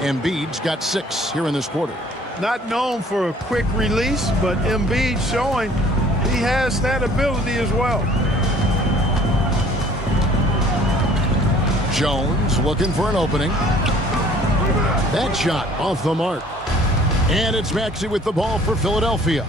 Embiid's got 6 here in this quarter. Not known for a quick release, but Embiid showing he has that ability as well. Jones looking for an opening. That shot off the mark. And it's Maxey with the ball for Philadelphia.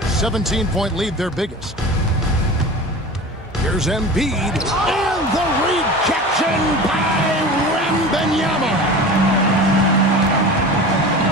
17-point lead, their biggest. Here's Embiid, and the rejection by Wembanyama.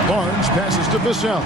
Barnes passes to Vassell.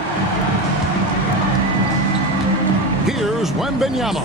Here's Wembanyama.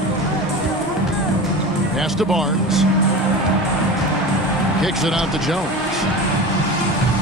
Pass to Barnes. Kicks it out to Jones.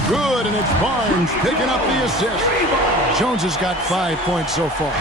Good, and it's Barnes picking up the assist. Jones has got 5 points so far.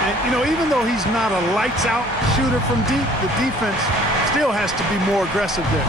And, you know, even though he's not a lights-out shooter from deep, the defense still has to be more aggressive there.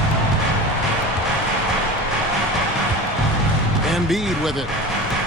Embiid with it.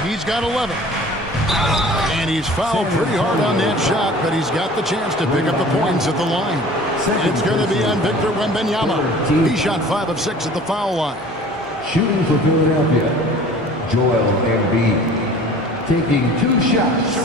He's got 11. And he's fouled pretty hard on that shot, but he's got the chance to pick up the points at the line. It's going to be on Victor Wembanyama. He shot 5 of 6 at the foul line. Shooting for Philadelphia, Joel Embiid, taking 2 shots.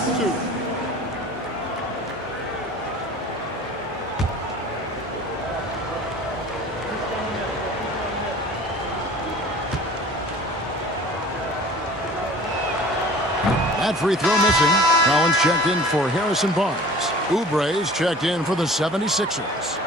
That free throw missing. Collins checked in for Harrison Barnes. Oubre's checked in for the 76ers.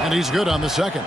And he's good on the second.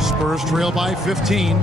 Spurs trail by 15.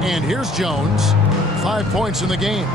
And here's Jones. 5 points in the game.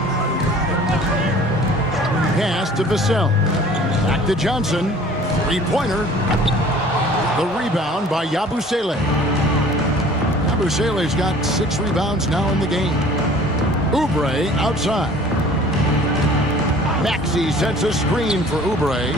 Pass to Vassell. Back to Johnson. Three-pointer. The rebound by Yabusele. Yabusele's got 6 rebounds now in the game. Oubre outside. Maxey sets a screen for Oubre.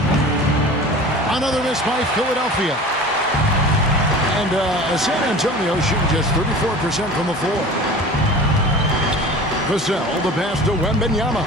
Another miss by Philadelphia. And San Antonio shooting just 34% from the floor. Vassell, the pass to Wembanyama.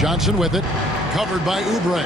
Johnson with it. Covered by Oubre.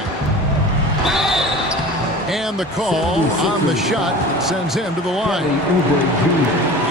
And the call on the shot sends him to the line.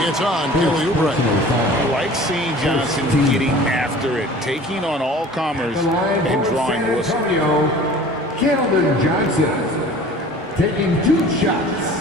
It's on Kelly Oubre. I like seeing Johnson getting after it, taking on all comers and drawing the whistle. Keldon Johnson, taking 2 shots.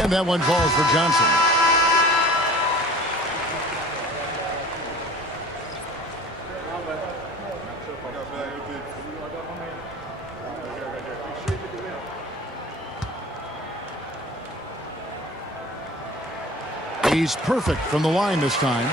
And that one falls for Johnson. He's perfect from the line this time.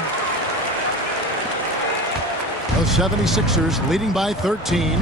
The 76ers leading by 13.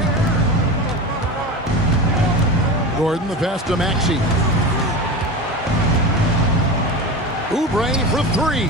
Gordon, the pass to Maxey. Oubre for 3.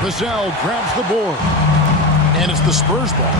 Vassell grabs the board. And it's the Spurs ball.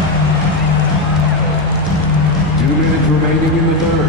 2 minutes remaining in the third.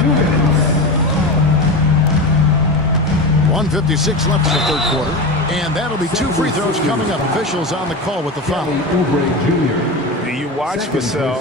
2 minutes. 1:56 left in the third quarter. And that'll be 2 free throws coming up. Officials on the call with the foul. You watch Vassell,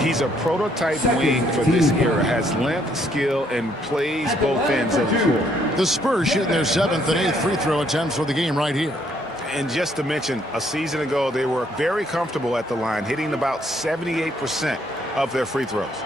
he's a prototype wing for this era. Has length, skill, and plays both ends of the floor. The Spurs shooting their 7th and 8th free throw attempts for the game right here. And just to mention, a season ago, they were very comfortable at the line, hitting about 78% of their free throws.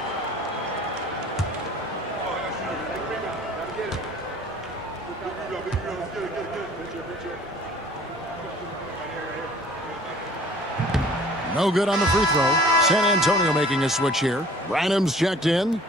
No good on the free throw. San Antonio making a switch here. Branham's checked in.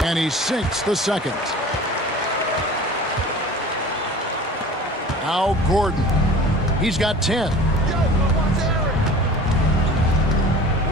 And he sinks the second. Now Gordon. He's got 10.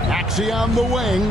Maxey on the wing.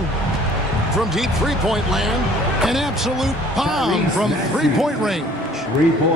From deep three-point land. An absolute bomb from three-point range.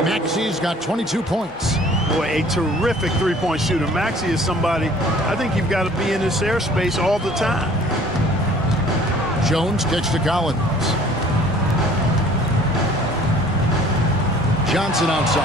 Maxey's got 22 points. Boy, a terrific three-point shooter. Maxey is somebody, I think you've got to be in this airspace all the time. Jones kicks to Collins. Johnson outside.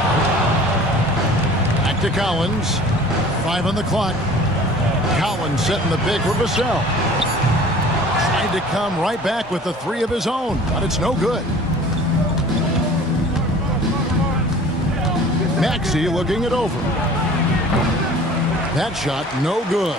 Back to Collins. 5 on the clock. Collins setting the big for Vassell. Trying to come right back with the 3 of his own, but it's no good. Maxey looking it over. That shot no good.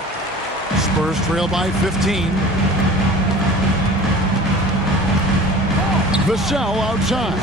Spurs trail by 15. Vassell outside.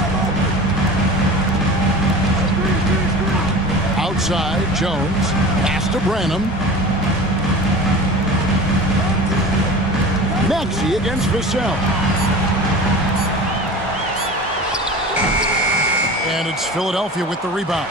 Outside, Jones. Pass to Branham. Maxey against Vassell. And it's Philadelphia with the rebound.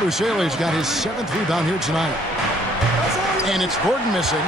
Busele's got his 7th rebound here tonight. And it's Gordon missing.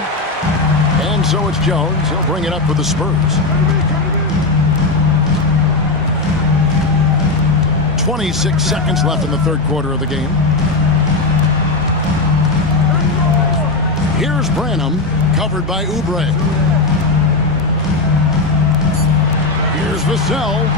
And so it's Jones. He'll bring it up for the Spurs. 26 seconds left in the third quarter of the game. Here's Branham, covered by Oubre. Here's Vassell.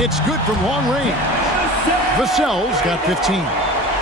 It's good from long range. Vassell's got 15.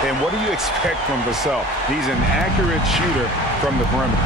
And what do you expect from Vassell? He's an accurate shooter from the perimeter.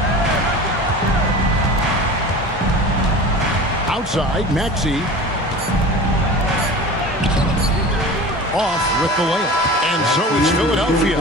Outside, Maxey. Off with the layup. And so it's Philadelphia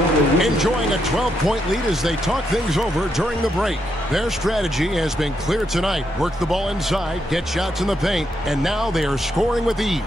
enjoying a 12-point lead as they talk things over during the break. Their strategy has been clear tonight. Work the ball inside, get shots in the paint, and now they are scoring with ease.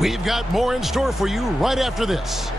We've got more in store for you right after this.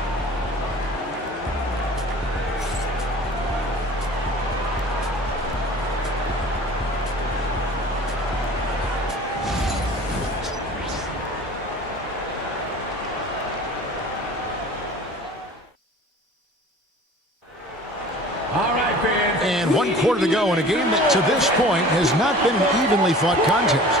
And 1 quarter to go in a game that to this point has not been an evenly fought contest.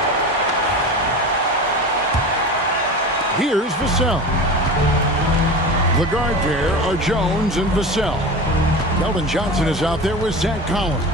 Here's Vassell. The guard pair are Jones and Vassell. Keldon Johnson is out there with Zach Collins.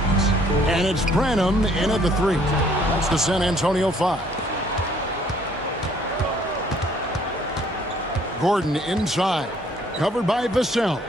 And it's Branham in at the 3. That's the San Antonio 5. Gordon inside. Covered by Vassell.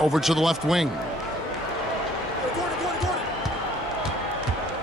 Over to the left wing.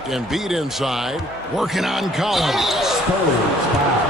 Embiid inside. Working on Collins. Spurs foul.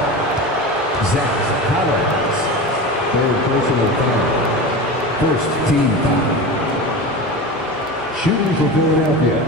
Zach Collins. 3rd personal foul. 1st team foul. Shooting for Philadelphia,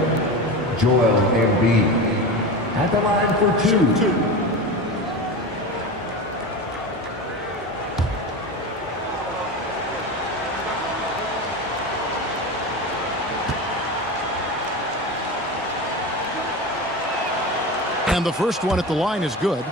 Joel Embiid. At the line for 2. And the first one at the line is good.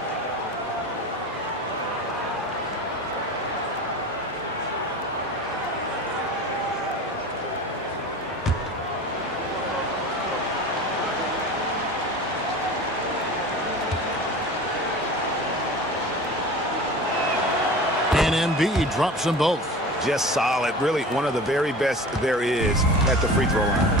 And Embiid drops them both. Just solid. Really one of the very best there is at the free throw line.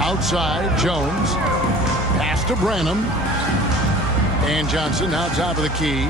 Outside, Jones. Pass to Branham. And Johnson now top of the key.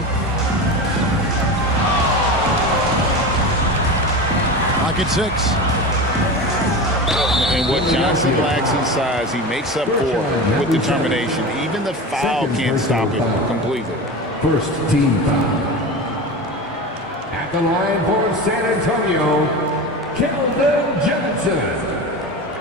Clock at 6. And what Johnson lacks in size, he makes up for with determination. Even the foul can't stop him completely. 1st team foul. At the line for San Antonio, Keldon Johnson.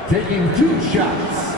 Taking 2 shots.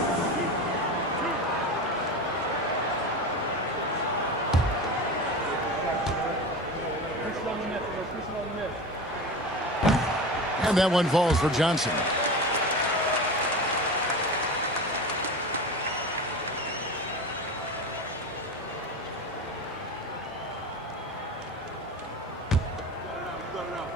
And that one falls for Johnson.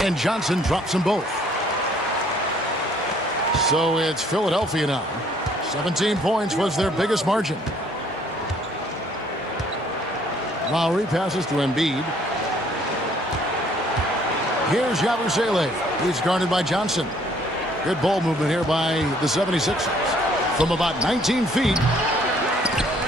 And Johnson drops them both. So it's Philadelphia now. 17 points was their biggest margin. Lowry passes to Embiid. Here's Yabusele. He's guarded by Johnson. Good ball movement here by the 76ers. From about 19 feet,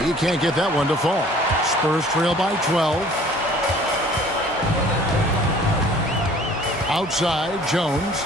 he can't get that one to fall. Spurs trail by 12. Outside, Jones.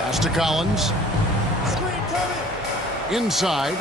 Pass to Collins. Inside.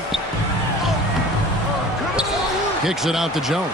Kicks it out to Jones.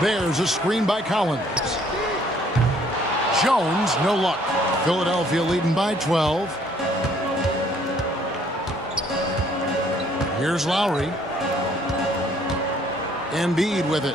There's a screen by Collins. Jones, no luck. Philadelphia leading by 12. Here's Lowry. Embiid with it.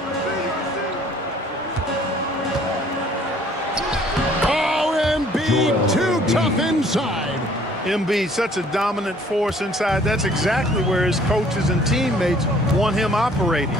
Oh, Embiid, too tough inside. Embiid, such a dominant force inside. That's exactly where his coaches and teammates want him operating.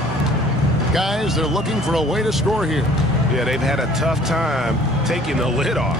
Guys, they're looking for a way to score here. Yeah, they've had a tough time taking the lid off.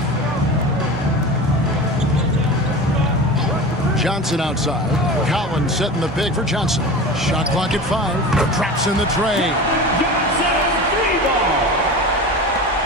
Johnson outside. Collins setting the pick for Johnson. Shot clock at 5. Drops in the tray.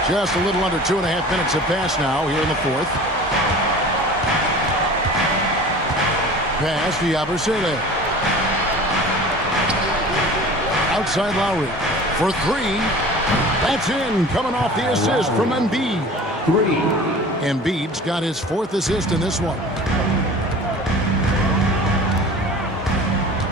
Just a little under 2.5 minutes have passed now here in the fourth. Pass to Yabusele. Outside Lowry for 3. That's in. Coming off the assist from Embiid. 3. Embiid's got his 4th assist in this one.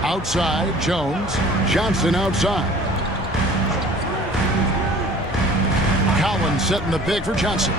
Outside, Jones. Johnson outside. Collins setting the pick for Johnson.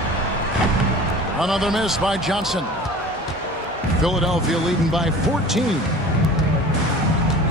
Another miss by Johnson. Philadelphia leading by 14.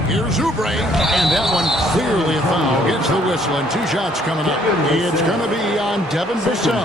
Here's Oubre, and that one clearly a foul. Gets the whistle, and 2 shots coming up. It's going to be on Devin Vassell.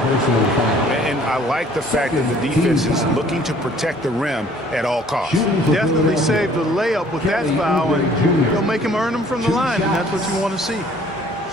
And I like the fact that the defense is looking to protect the rim at all costs. Definitely saved the layup with that foul, and he'll make him earn them from the line, and that's what you want to see.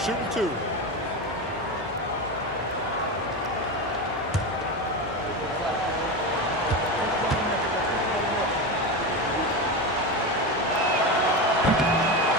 Shooting 2.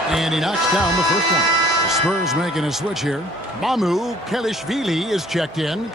And he knocks down the first one. The Spurs making a switch here. Mamu Kelishvili is checked in.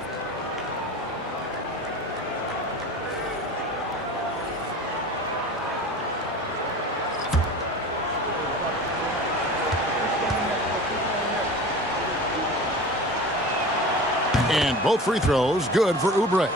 And both free throws good for Oubre.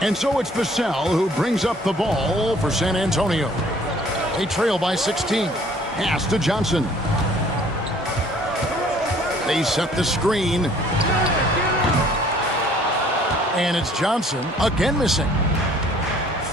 And so it's Vassell who brings up the ball for San Antonio. They trail by 16. Pass to Johnson. They set the screen. And it's Johnson again missing.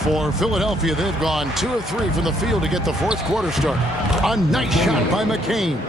For Philadelphia, they've gone 2 of 3 from the field to get the fourth quarter started. A nice shot by McCain.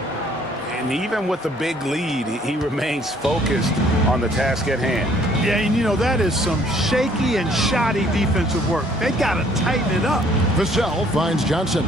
And even with the big lead, he remains focused on the task at hand. Yeah, and you know, that is some shaky and shoddy defensive work. They got to tighten it up. Vassell finds Johnson.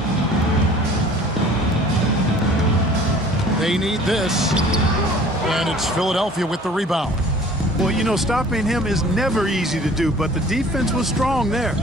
They need this. And it's Philadelphia with the rebound. Well, you know, stopping him is never easy to do, but the defense was strong there.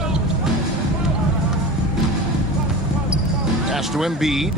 Pass to Embiid.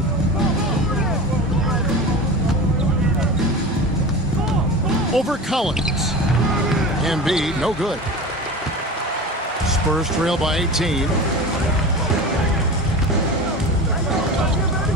Over Collins. Embiid, no good. Spurs trail by 18.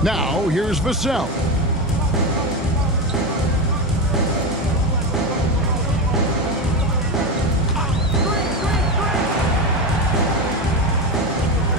Now, here's Vassell.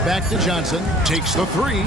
Back to Johnson. Takes the 3.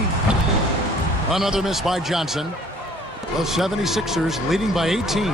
Another miss by Johnson. The 76ers leading by 18.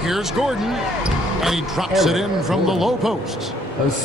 Here's Gordon, and he drops it in from the low post.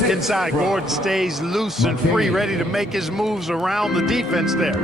Inside, Gordon stays loose and free, ready to make his moves around the defense there.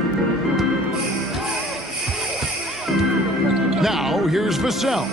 Now, here's Vassell.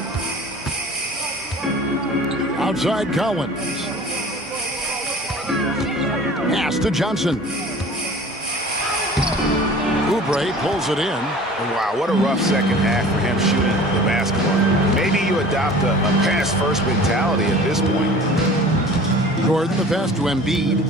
Outside Collins. Pass to Johnson. Oubre pulls it in. Wow, what a rough second half for him shooting the basketball. Maybe you adopt a pass-first mentality at this point. Gordon, the pass to Embiid.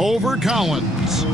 Over Collins.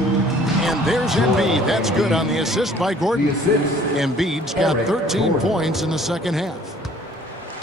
And there's Embiid. That's good on the assist by Gordon. Embiid's got 13 points in the second half.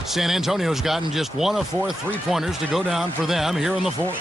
San Antonio's gotten just 1 of 4 3-pointers to go down for them here in the fourth.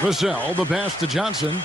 Vassell, the pass to Johnson.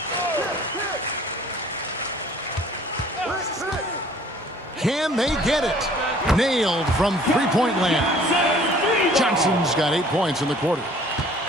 Can they get it? Nailed from three-point land. Johnson's got 8 points in the quarter.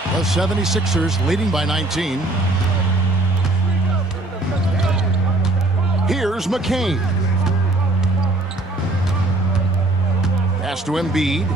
The 76ers leading by 19. Here's McCain. Pass to Embiid.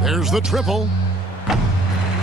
There's the triple.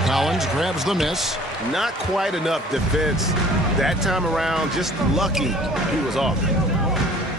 Collins grabs the miss. Not quite enough defense that time around. Just lucky he was off.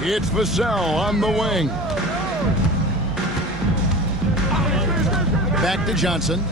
It's Vassell on the wing. Back to Johnson.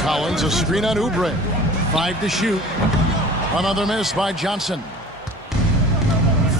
Collins, a screen on Oubre. 5 to shoot. Another miss by Johnson.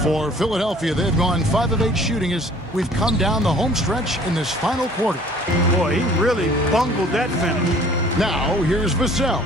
For Philadelphia, they've gone 5 of 8 shooting as we've come down the home stretch in this final quarter. Boy, he really bungled that finish. Now, here's Vassell.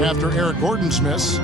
After Eric Gordon's miss.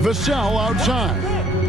Vassell outside.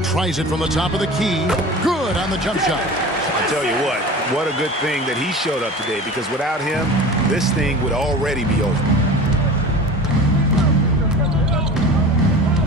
Tries it from the top of the key. Good on the jump shot. I tell you what a good thing that he showed up today, because without him, this thing would already be over.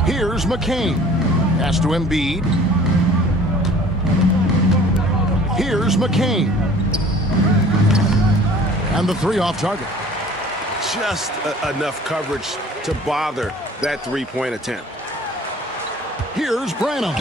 Here's McCain. Pass to Embiid. Here's McCain. And the 3 off target. Just enough coverage to bother that three-point attempt. Here's Branham.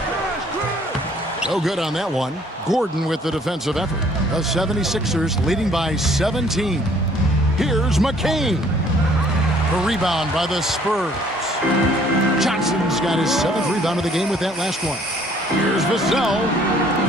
No good on that one. Gordon with the defensive effort. The 76ers leading by 17. Here's McCain. A rebound by the Spurs. Johnson's got his 7th rebound of the game with that last one. Here's Vassell.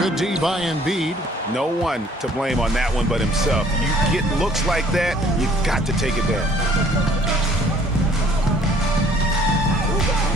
Good D by Embiid. No one to blame on that one but himself. You get looks like that, you got to take it back.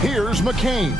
Here's McCain.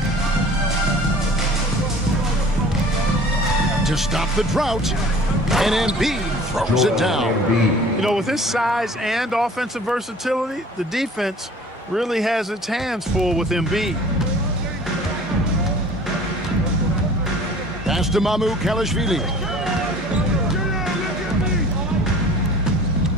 To stop the drought. And Embiid throws it down. You know, with his size and offensive versatility, the defense really has its hands full with Embiid. Pass to Mamu Kalashvili.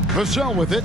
Vassell with it.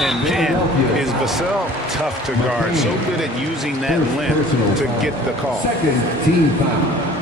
And man, is Vassell tough to guard. So good at using that length to get the call. Second team foul.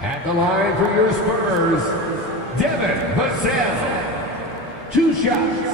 At the line for your Spurs, Devin Vassell. 2 shots.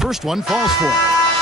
First one falls for.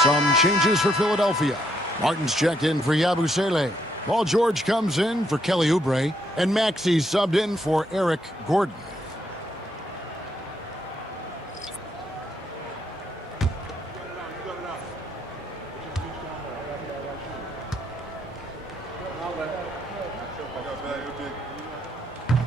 Some changes for Philadelphia. Martin's checked in for Yabusele. Paul George comes in for Kelly Oubre. And Maxey subbed in for Eric Gordon.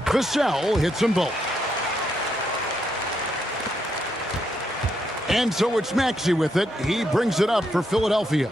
Vassell hits them both. And so it's Maxey with it. He brings it up for Philadelphia.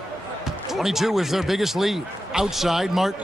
22 is their biggest lead. Outside Martin.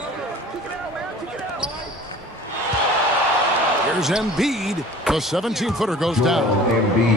Here's Embiid. The 17-footer goes down.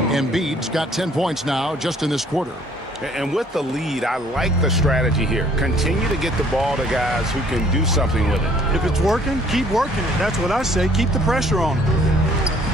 Embiid's got 10 points now just in this quarter. And with the lead, I like the strategy here. Continue to get the ball to guys who can do something with it. If it's working, keep working it. That's what I say. Keep the pressure on him.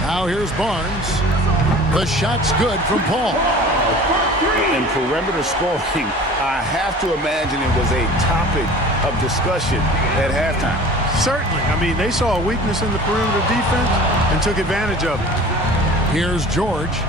Now here's Barnes. The shot's good from Paul. In perimeter scoring, I have to imagine it was a topic of discussion at halftime. Certainly. I mean, they saw a weakness in the perimeter defense and took advantage of it. Here's George.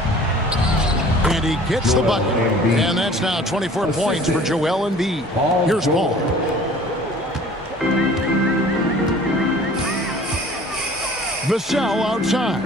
And he gets the bucket. And that's now 24 points for Joel Embiid. Here's Paul. Vassell outside.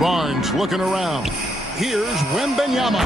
Barnes looking around. Here's Wembanyama.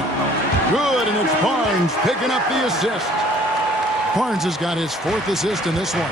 Good, and it's Barnes picking up the assist. Barnes has got his 4th assist in this one.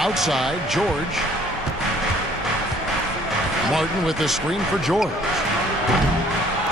Outside, George. Martin with the screen for George.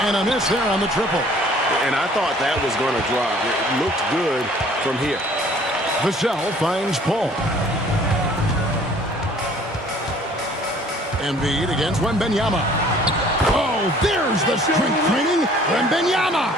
And a miss there on the triple. And I thought that was going to drop. It looked good from here. Vassell finds Paul. Embiid against Wembanyama. Oh, there's the strength training. Wembanyama.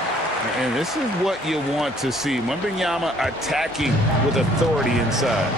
And this is what you want to see. Wembanyama attacking with authority inside.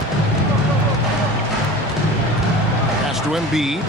Pass to Embiid.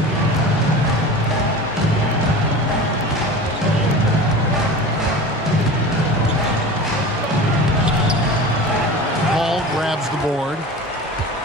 Paul grabs the board.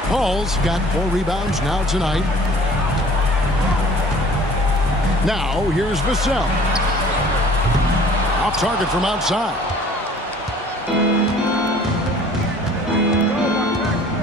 Paul's got 4 rebounds now tonight. Now, here's Vassell. Off target from outside.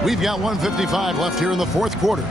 We've got 1:55 left here in the 4th quarter.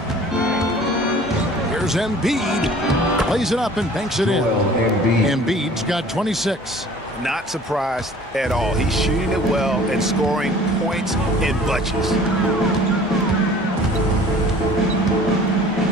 Here's Embiid. Plays it up and banks it in. Embiid's got 26. Not surprised at all. He's shooting it well and scoring points in bunches.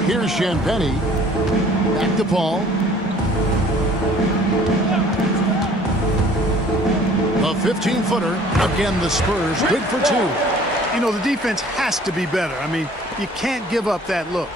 Here's Champagnie. Back to Paul. A 15-footer. Again, the Spurs good for 2. You know, the defense has to be better. I mean, you can't give up that look.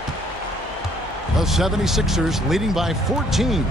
The 76ers leading by 14.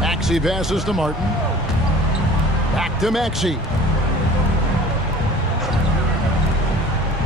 Maxey passes to Martin. Back to Maxey.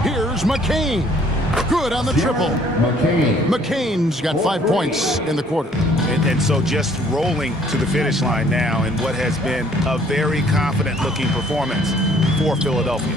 Here's McCain. Good on the triple. McCain's got 5 points in the quarter. And so just rolling to the finish line now in what has been a very confident-looking performance for Philadelphia.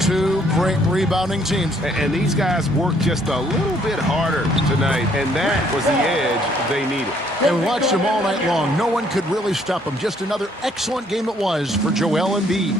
2 great rebounding teams. And these guys worked just a little bit harder tonight, and that was the edge they needed. And watched them all night long. No one could really stop them. Just another excellent game it was for Joel Embiid.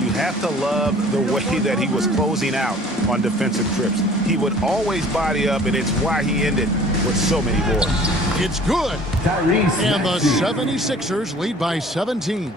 You have to love the way that he was closing out on defensive trips. He would always body up, and it's why he ended with so many boards. It's good. And the 76ers lead by 17.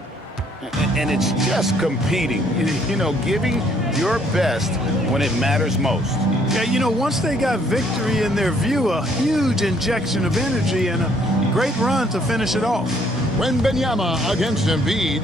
And it's just competing, you know, giving your best when it matters most. Yeah, you know, once they got victory in their view, a huge injection of energy and a great run to finish it off. Wembanyama against Embiid.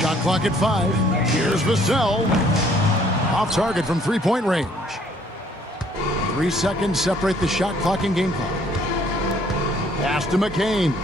Shot clock at 5. Here's Vassell. Off target from 3-point range. 3 seconds separate the shot clock and game clock. Pass to McCain.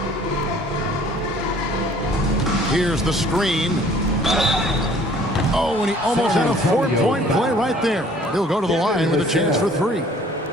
Here's the screen. Oh, and he almost had a 4-point play right there. He'll go to the line with a chance for 3.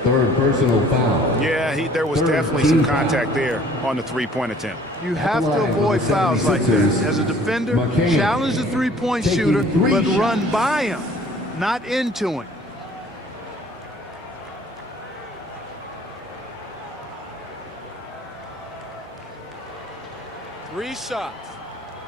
3rd personal foul. Yeah, there was definitely some contact there on the 3-point attempt. You have to avoid fouls like that. As a defender, challenge the 3-point shooter, but run by him, not into him. Three shots.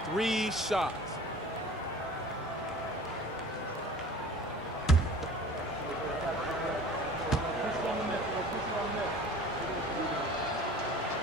3 shots.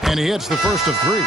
And he hits the first of 3.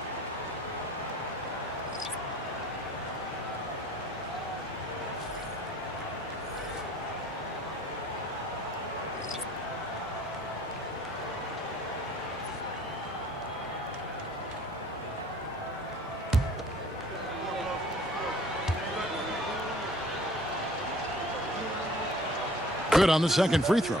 Good on the second free throw.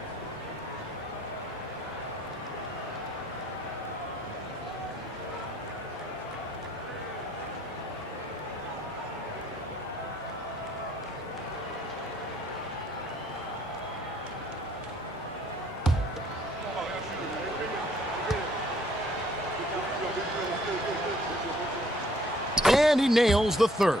And he nails the third.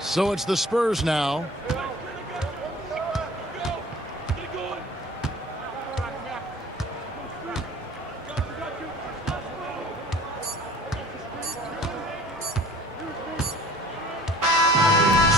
So it's the Spurs now.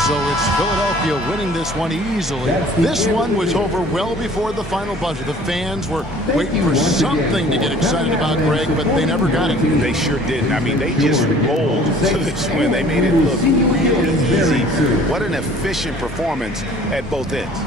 So so it's Philadelphia winning this one easily. This one was over well before the final buzzer. The fans were waiting for something to get excited about, Greg, but they never got it. They sure didn't. I mean, they just rolled to this win. They made it look really easy. What an efficient performance at both ends.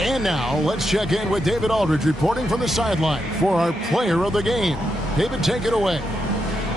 And now, let's check in with David Aldridge reporting from the sideline for our player of the game. David, take it away.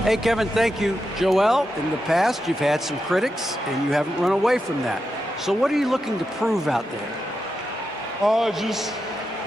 Hey, Kevin, thank you. Joel, in the past, you've had some critics, and you haven't run away from that. So what are you looking to prove out there? Just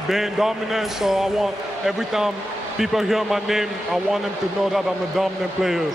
being dominant, so I want every time people hear my name, I want them to know that I'm a dominant player.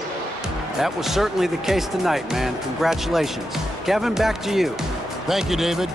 That was certainly the case tonight, man. Congratulations. Kevin, back to you. Thank you, David.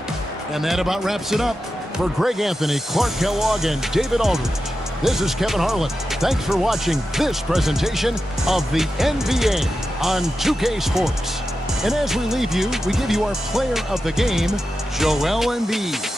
And that about wraps it up. For Greg Anthony, Clark Kellogg, and David Aldridge, this is Kevin Harlan. Thanks for watching this presentation of the NBA on 2K Sports. And as we leave you, we give you our player of the game, Joel Embiid.